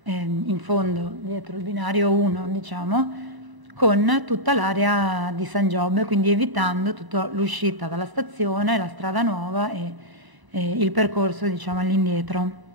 in fondo, dietro il binario 1, diciamo, con tutta l'area di San Giobbe, quindi evitando tutta l'uscita dalla stazione, la strada nuova e il percorso, diciamo, all'indietro.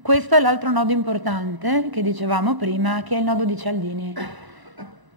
Questo è l'altro nodo importante che dicevamo prima, che è il nodo di Cialdini.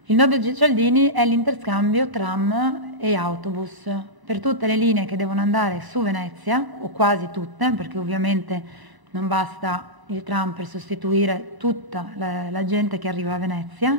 Il nodo di Cialdini è l'interscambio tram e autobus per tutte le linee che devono andare su Venezia, o quasi tutte, perché ovviamente non basta il tram per sostituire tutta la gente che arriva a Venezia,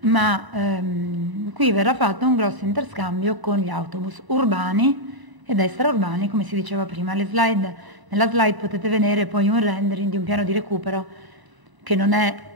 ma qui verrà fatto un grosso interscambio con gli autobus urbani ed extraurbani, come si diceva prima. Nella slide potete vedere poi un rendering di un piano di recupero che non è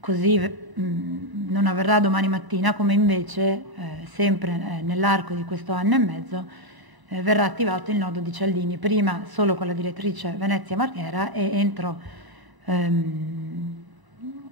così, non avverrà domani mattina, come invece sempre nell'arco di questo anno e mezzo verrà attivato il nodo di Cialdini, prima solo con la direttrice Venezia-Marghera e entro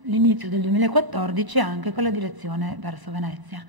l'inizio del 2014 anche con la direzione verso Venezia.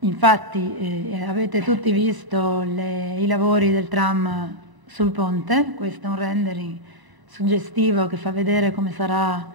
Infatti avete tutti visto i lavori del tram sul ponte. Questo è un rendering suggestivo che fa vedere come sarà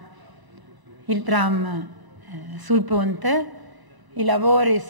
il tram sul ponte. I lavori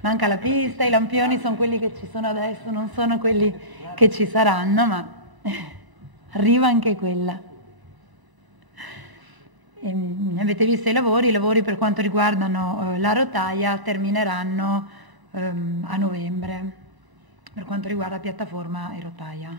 manca la pista, i lampioni sono quelli che ci sono adesso, non sono quelli che ci saranno, ma arriva anche quella. Avete visto i lavori per quanto riguardano la rotaia termineranno a novembre, per quanto riguarda piattaforma e rotaia.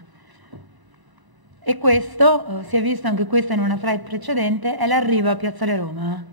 E questo, si è visto anche questo in una slide precedente, è l'arrivo a Piazzale Roma.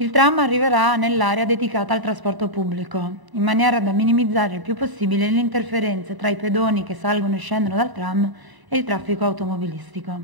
Il tram arriverà nell'area dedicata al trasporto pubblico, in maniera da minimizzare il più possibile le interferenze tra i pedoni che salgono e scendono dal tram e il traffico automobilistico.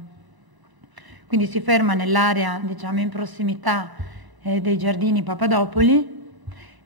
Quindi si ferma nell'area, diciamo, in prossimità dei giardini Papadopoli,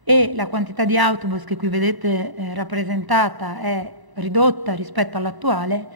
e la quantità di autobus che qui vedete rappresentata è ridotta rispetto all'attuale,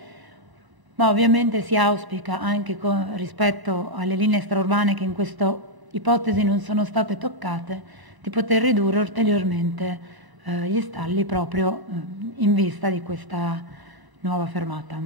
ma ovviamente si auspica anche rispetto alle linee extraurbane che in questa ipotesi non sono state toccate, di poter ridurre ulteriormente gli stalli proprio in vista di questa nuova fermata.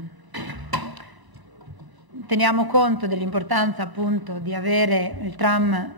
Teniamo conto dell'importanza appunto di avere il tram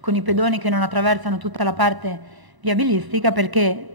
con i pedoni che non attraversano tutta la parte viabilistica, perché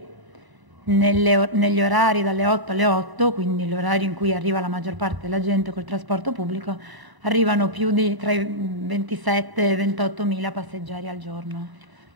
negli orari dalle 8 alle 8, quindi l'orario in cui arriva la maggior parte della gente col trasporto pubblico, arrivano più di tra i 27 e 28 mila passeggeri al giorno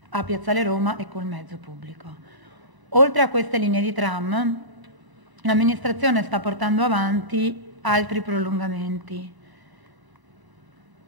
a Piazzale Roma e col mezzo pubblico. Oltre a queste linee di tram, l'amministrazione sta portando avanti altri prolungamenti.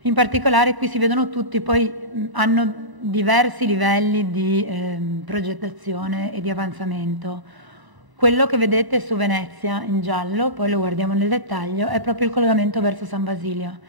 In particolare qui si vedono tutti, poi hanno diversi livelli di progettazione e di avanzamento. Quello che vedete su Venezia in giallo, poi lo guardiamo nel dettaglio, è proprio il collegamento verso San Basilio,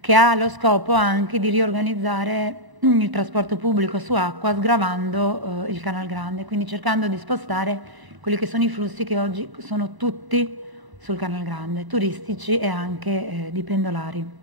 che ha lo scopo anche di riorganizzare il trasporto pubblico su acqua sgravando il Canal Grande, quindi cercando di spostare quelli che sono i flussi che oggi sono tutti sul Canal Grande, turistici e anche di pendolari.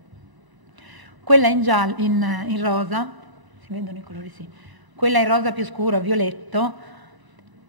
Quella in rosa, si vedono i colori, sì, quella in rosa più scuro, violetto,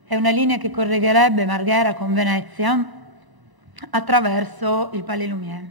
è una linea che collegherebbe Marghera con Venezia attraverso il Palais Lumière,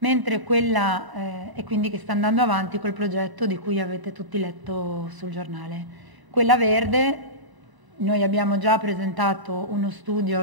mentre quella e quindi che sta andando avanti col progetto di cui avete tutti letto sul giornale. Quella verde, noi abbiamo già presentato uno studio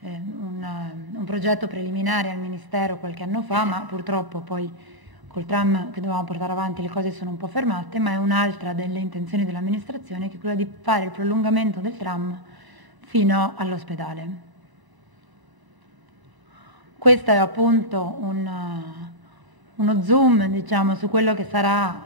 un progetto preliminare al Ministero qualche anno fa, ma purtroppo poi col tram che dovevamo portare avanti le cose sono un po' fermate, ma è un'altra delle intenzioni dell'amministrazione, che è quella di fare il prolungamento del tram fino all'ospedale. Questo è appunto uno zoom, diciamo, su quello che sarà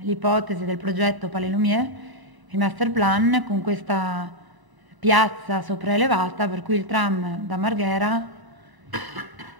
l'ipotesi del progetto Palais Lumière, il master plan, con questa piazza sopraelevata per cui il tram da Marghera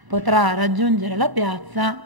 potrà raggiungere la piazza,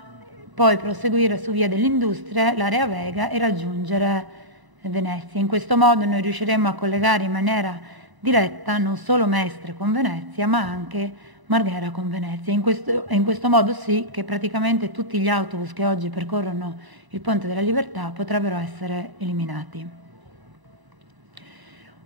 poi proseguire su via delle Industrie, l'area Vega e raggiungere Venezia. In questo modo noi riusciremo a collegare in maniera diretta non solo Mestre con Venezia, ma anche Marghera con Venezia. In questo modo sì che praticamente tutti gli autobus che oggi percorrono il Ponte della Libertà potrebbero essere eliminati.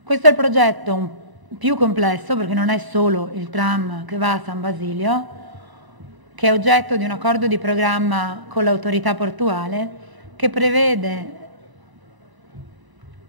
Questo è il progetto più complesso, perché non è solo il tram che va a San Basilio, che è oggetto di un accordo di programma con l'autorità portuale che prevede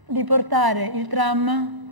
di portare il tram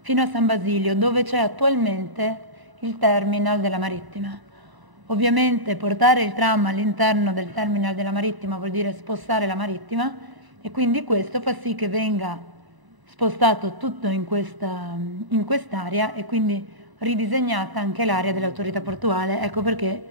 fino a San Basilio, dove c'è attualmente il terminal della Marittima. Ovviamente portare il tram all'interno del terminal della Marittima vuol dire spostare la Marittima, e quindi questo fa sì che venga spostato tutto in quest'area e quindi ridisegnata anche l'area dell'autorità portuale. Ecco perché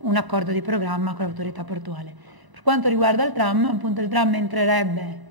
un accordo di programma con l'autorità portuale. Per quanto riguarda il tram, appunto il tram entrerebbe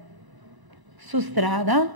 su strada,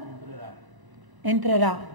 entrerà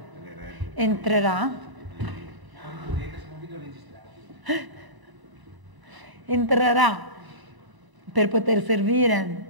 per poter servire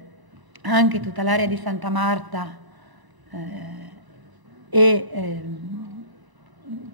anche tutta l'area di Santa Marta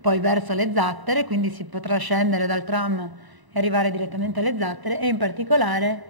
poi verso le Zattere, quindi si potrà scendere dal tram e arrivare direttamente alle Zattere, e in particolare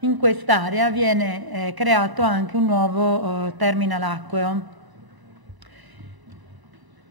in quest'area viene creato anche un nuovo terminal acqueo.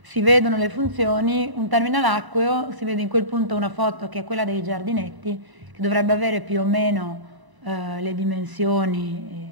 Si vedono le funzioni. Un terminal acqueo, si vede in quel punto una foto che è quella dei giardinetti, che dovrebbe avere più o meno le dimensioni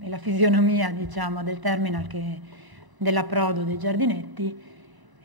e la fisionomia, diciamo, del terminal dell'approdo dei giardinetti,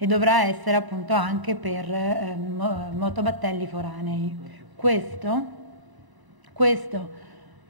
e dovrà essere appunto anche per motobattelli foranei. Questo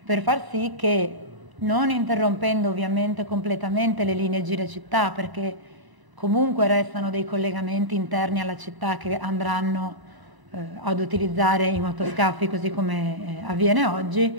per far sì che, non interrompendo ovviamente completamente le linee gira città, perché comunque restano dei collegamenti interni alla città che andranno ad utilizzare i motoscafi così come avviene oggi,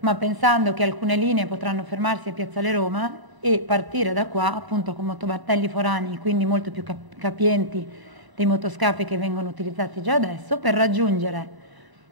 ma pensando che alcune linee potranno fermarsi a Piazzale Roma e partire da qua appunto con motobattelli foranei, quindi molto più capienti dei motoscafi che vengono utilizzati già adesso, per raggiungere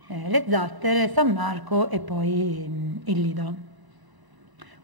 le Zattere, San Marco e poi il Lido.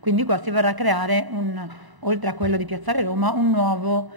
Quindi qua si vorrà creare, oltre a quello di Piazzale Roma, un nuovo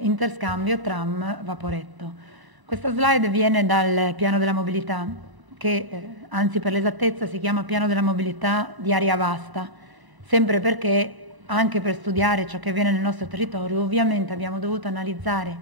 interscambio tram-vaporetto. Questa slide viene dal piano della mobilità, che anzi per l'esattezza si chiama piano della mobilità di area vasta, sempre perché anche per studiare ciò che avviene nel nostro territorio ovviamente abbiamo dovuto analizzare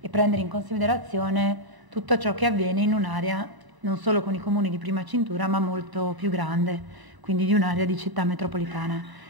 e prendere in considerazione tutto ciò che avviene in un'area non solo con i comuni di prima cintura, ma molto più grande, quindi di un'area di città metropolitana.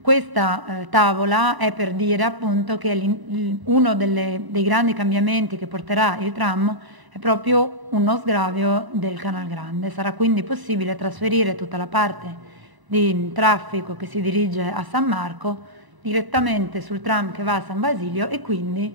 Questa tavola è per dire appunto che uno dei grandi cambiamenti che porterà il tram è proprio uno sgravio del Canal Grande. Sarà quindi possibile trasferire tutta la parte di traffico che si dirige a San Marco direttamente sul tram che va a San Basilio, e quindi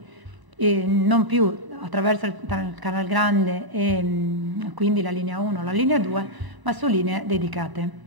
non più attraverso il Canal Grande e quindi la linea 1 o la linea 2, ma su linee dedicate.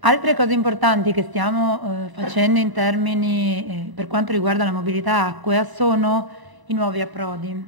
Altre cose importanti che stiamo facendo in termini per quanto riguarda la mobilità acquea sono i nuovi approdi.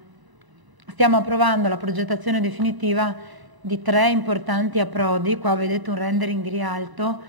Stiamo approvando la progettazione definitiva di 3 importanti approdi. Qua vedete un rendering in rialto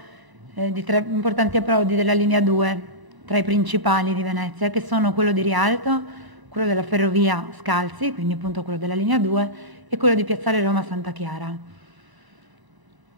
di 3 importanti approdi della linea 2, tra i principali di Venezia, che sono quello di Rialto, quello della ferrovia Scalzi, quindi appunto quello della linea 2, e quello di Piazzale Roma Santa Chiara.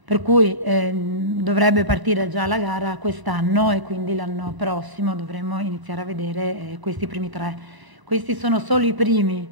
Per cui dovrebbe partire già la gara quest'anno, e quindi l'anno prossimo dovremo iniziare a vedere questi primi 3. Questi sono solo i primi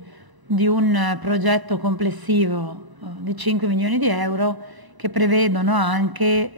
di un progetto complessivo di 5 milioni di euro, che prevedono anche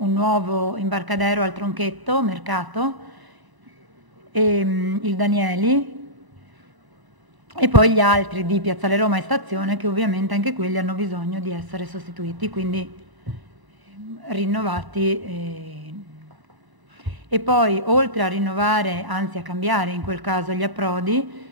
un nuovo imbarcadero al Tronchetto Mercato, il Danieli, e poi gli altri di Piazzale Roma e Stazione, che ovviamente anche quelli hanno bisogno di essere sostituiti, quindi rinnovati. E poi, oltre a rinnovare, anzi a cambiare in quel caso gli approdi,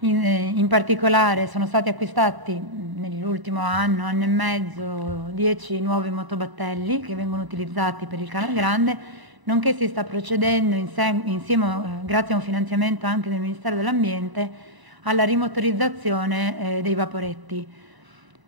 in particolare sono stati acquistati nell'ultimo anno e mezzo 10 nuovi motobattelli che vengono utilizzati per il Canal Grande, nonché si sta procedendo insieme, grazie a un finanziamento anche del Ministero dell'Ambiente, alla rimotorizzazione dei vaporetti.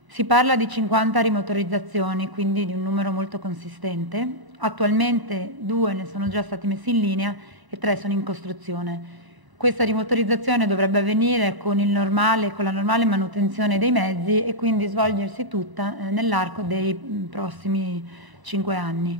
Si parla di 50 rimotorizzazioni, quindi di un numero molto consistente. Attualmente 2 ne sono già stati messi in linea e 3 sono in costruzione. Questa rimotorizzazione dovrebbe avvenire con la normale manutenzione dei mezzi, e quindi svolgersi tutta nell'arco dei prossimi 5 anni.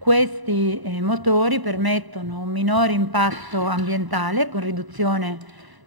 Questi motori permettono un minore impatto ambientale con riduzione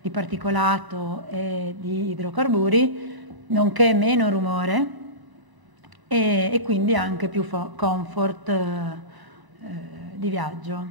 di particolato e di idrocarburi, nonché meno rumore e quindi anche più comfort di viaggio.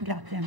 Grazie.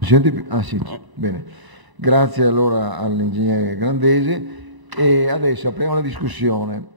Sì, bene. Grazie allora all'ingegnere Grandese e adesso apriamo la discussione.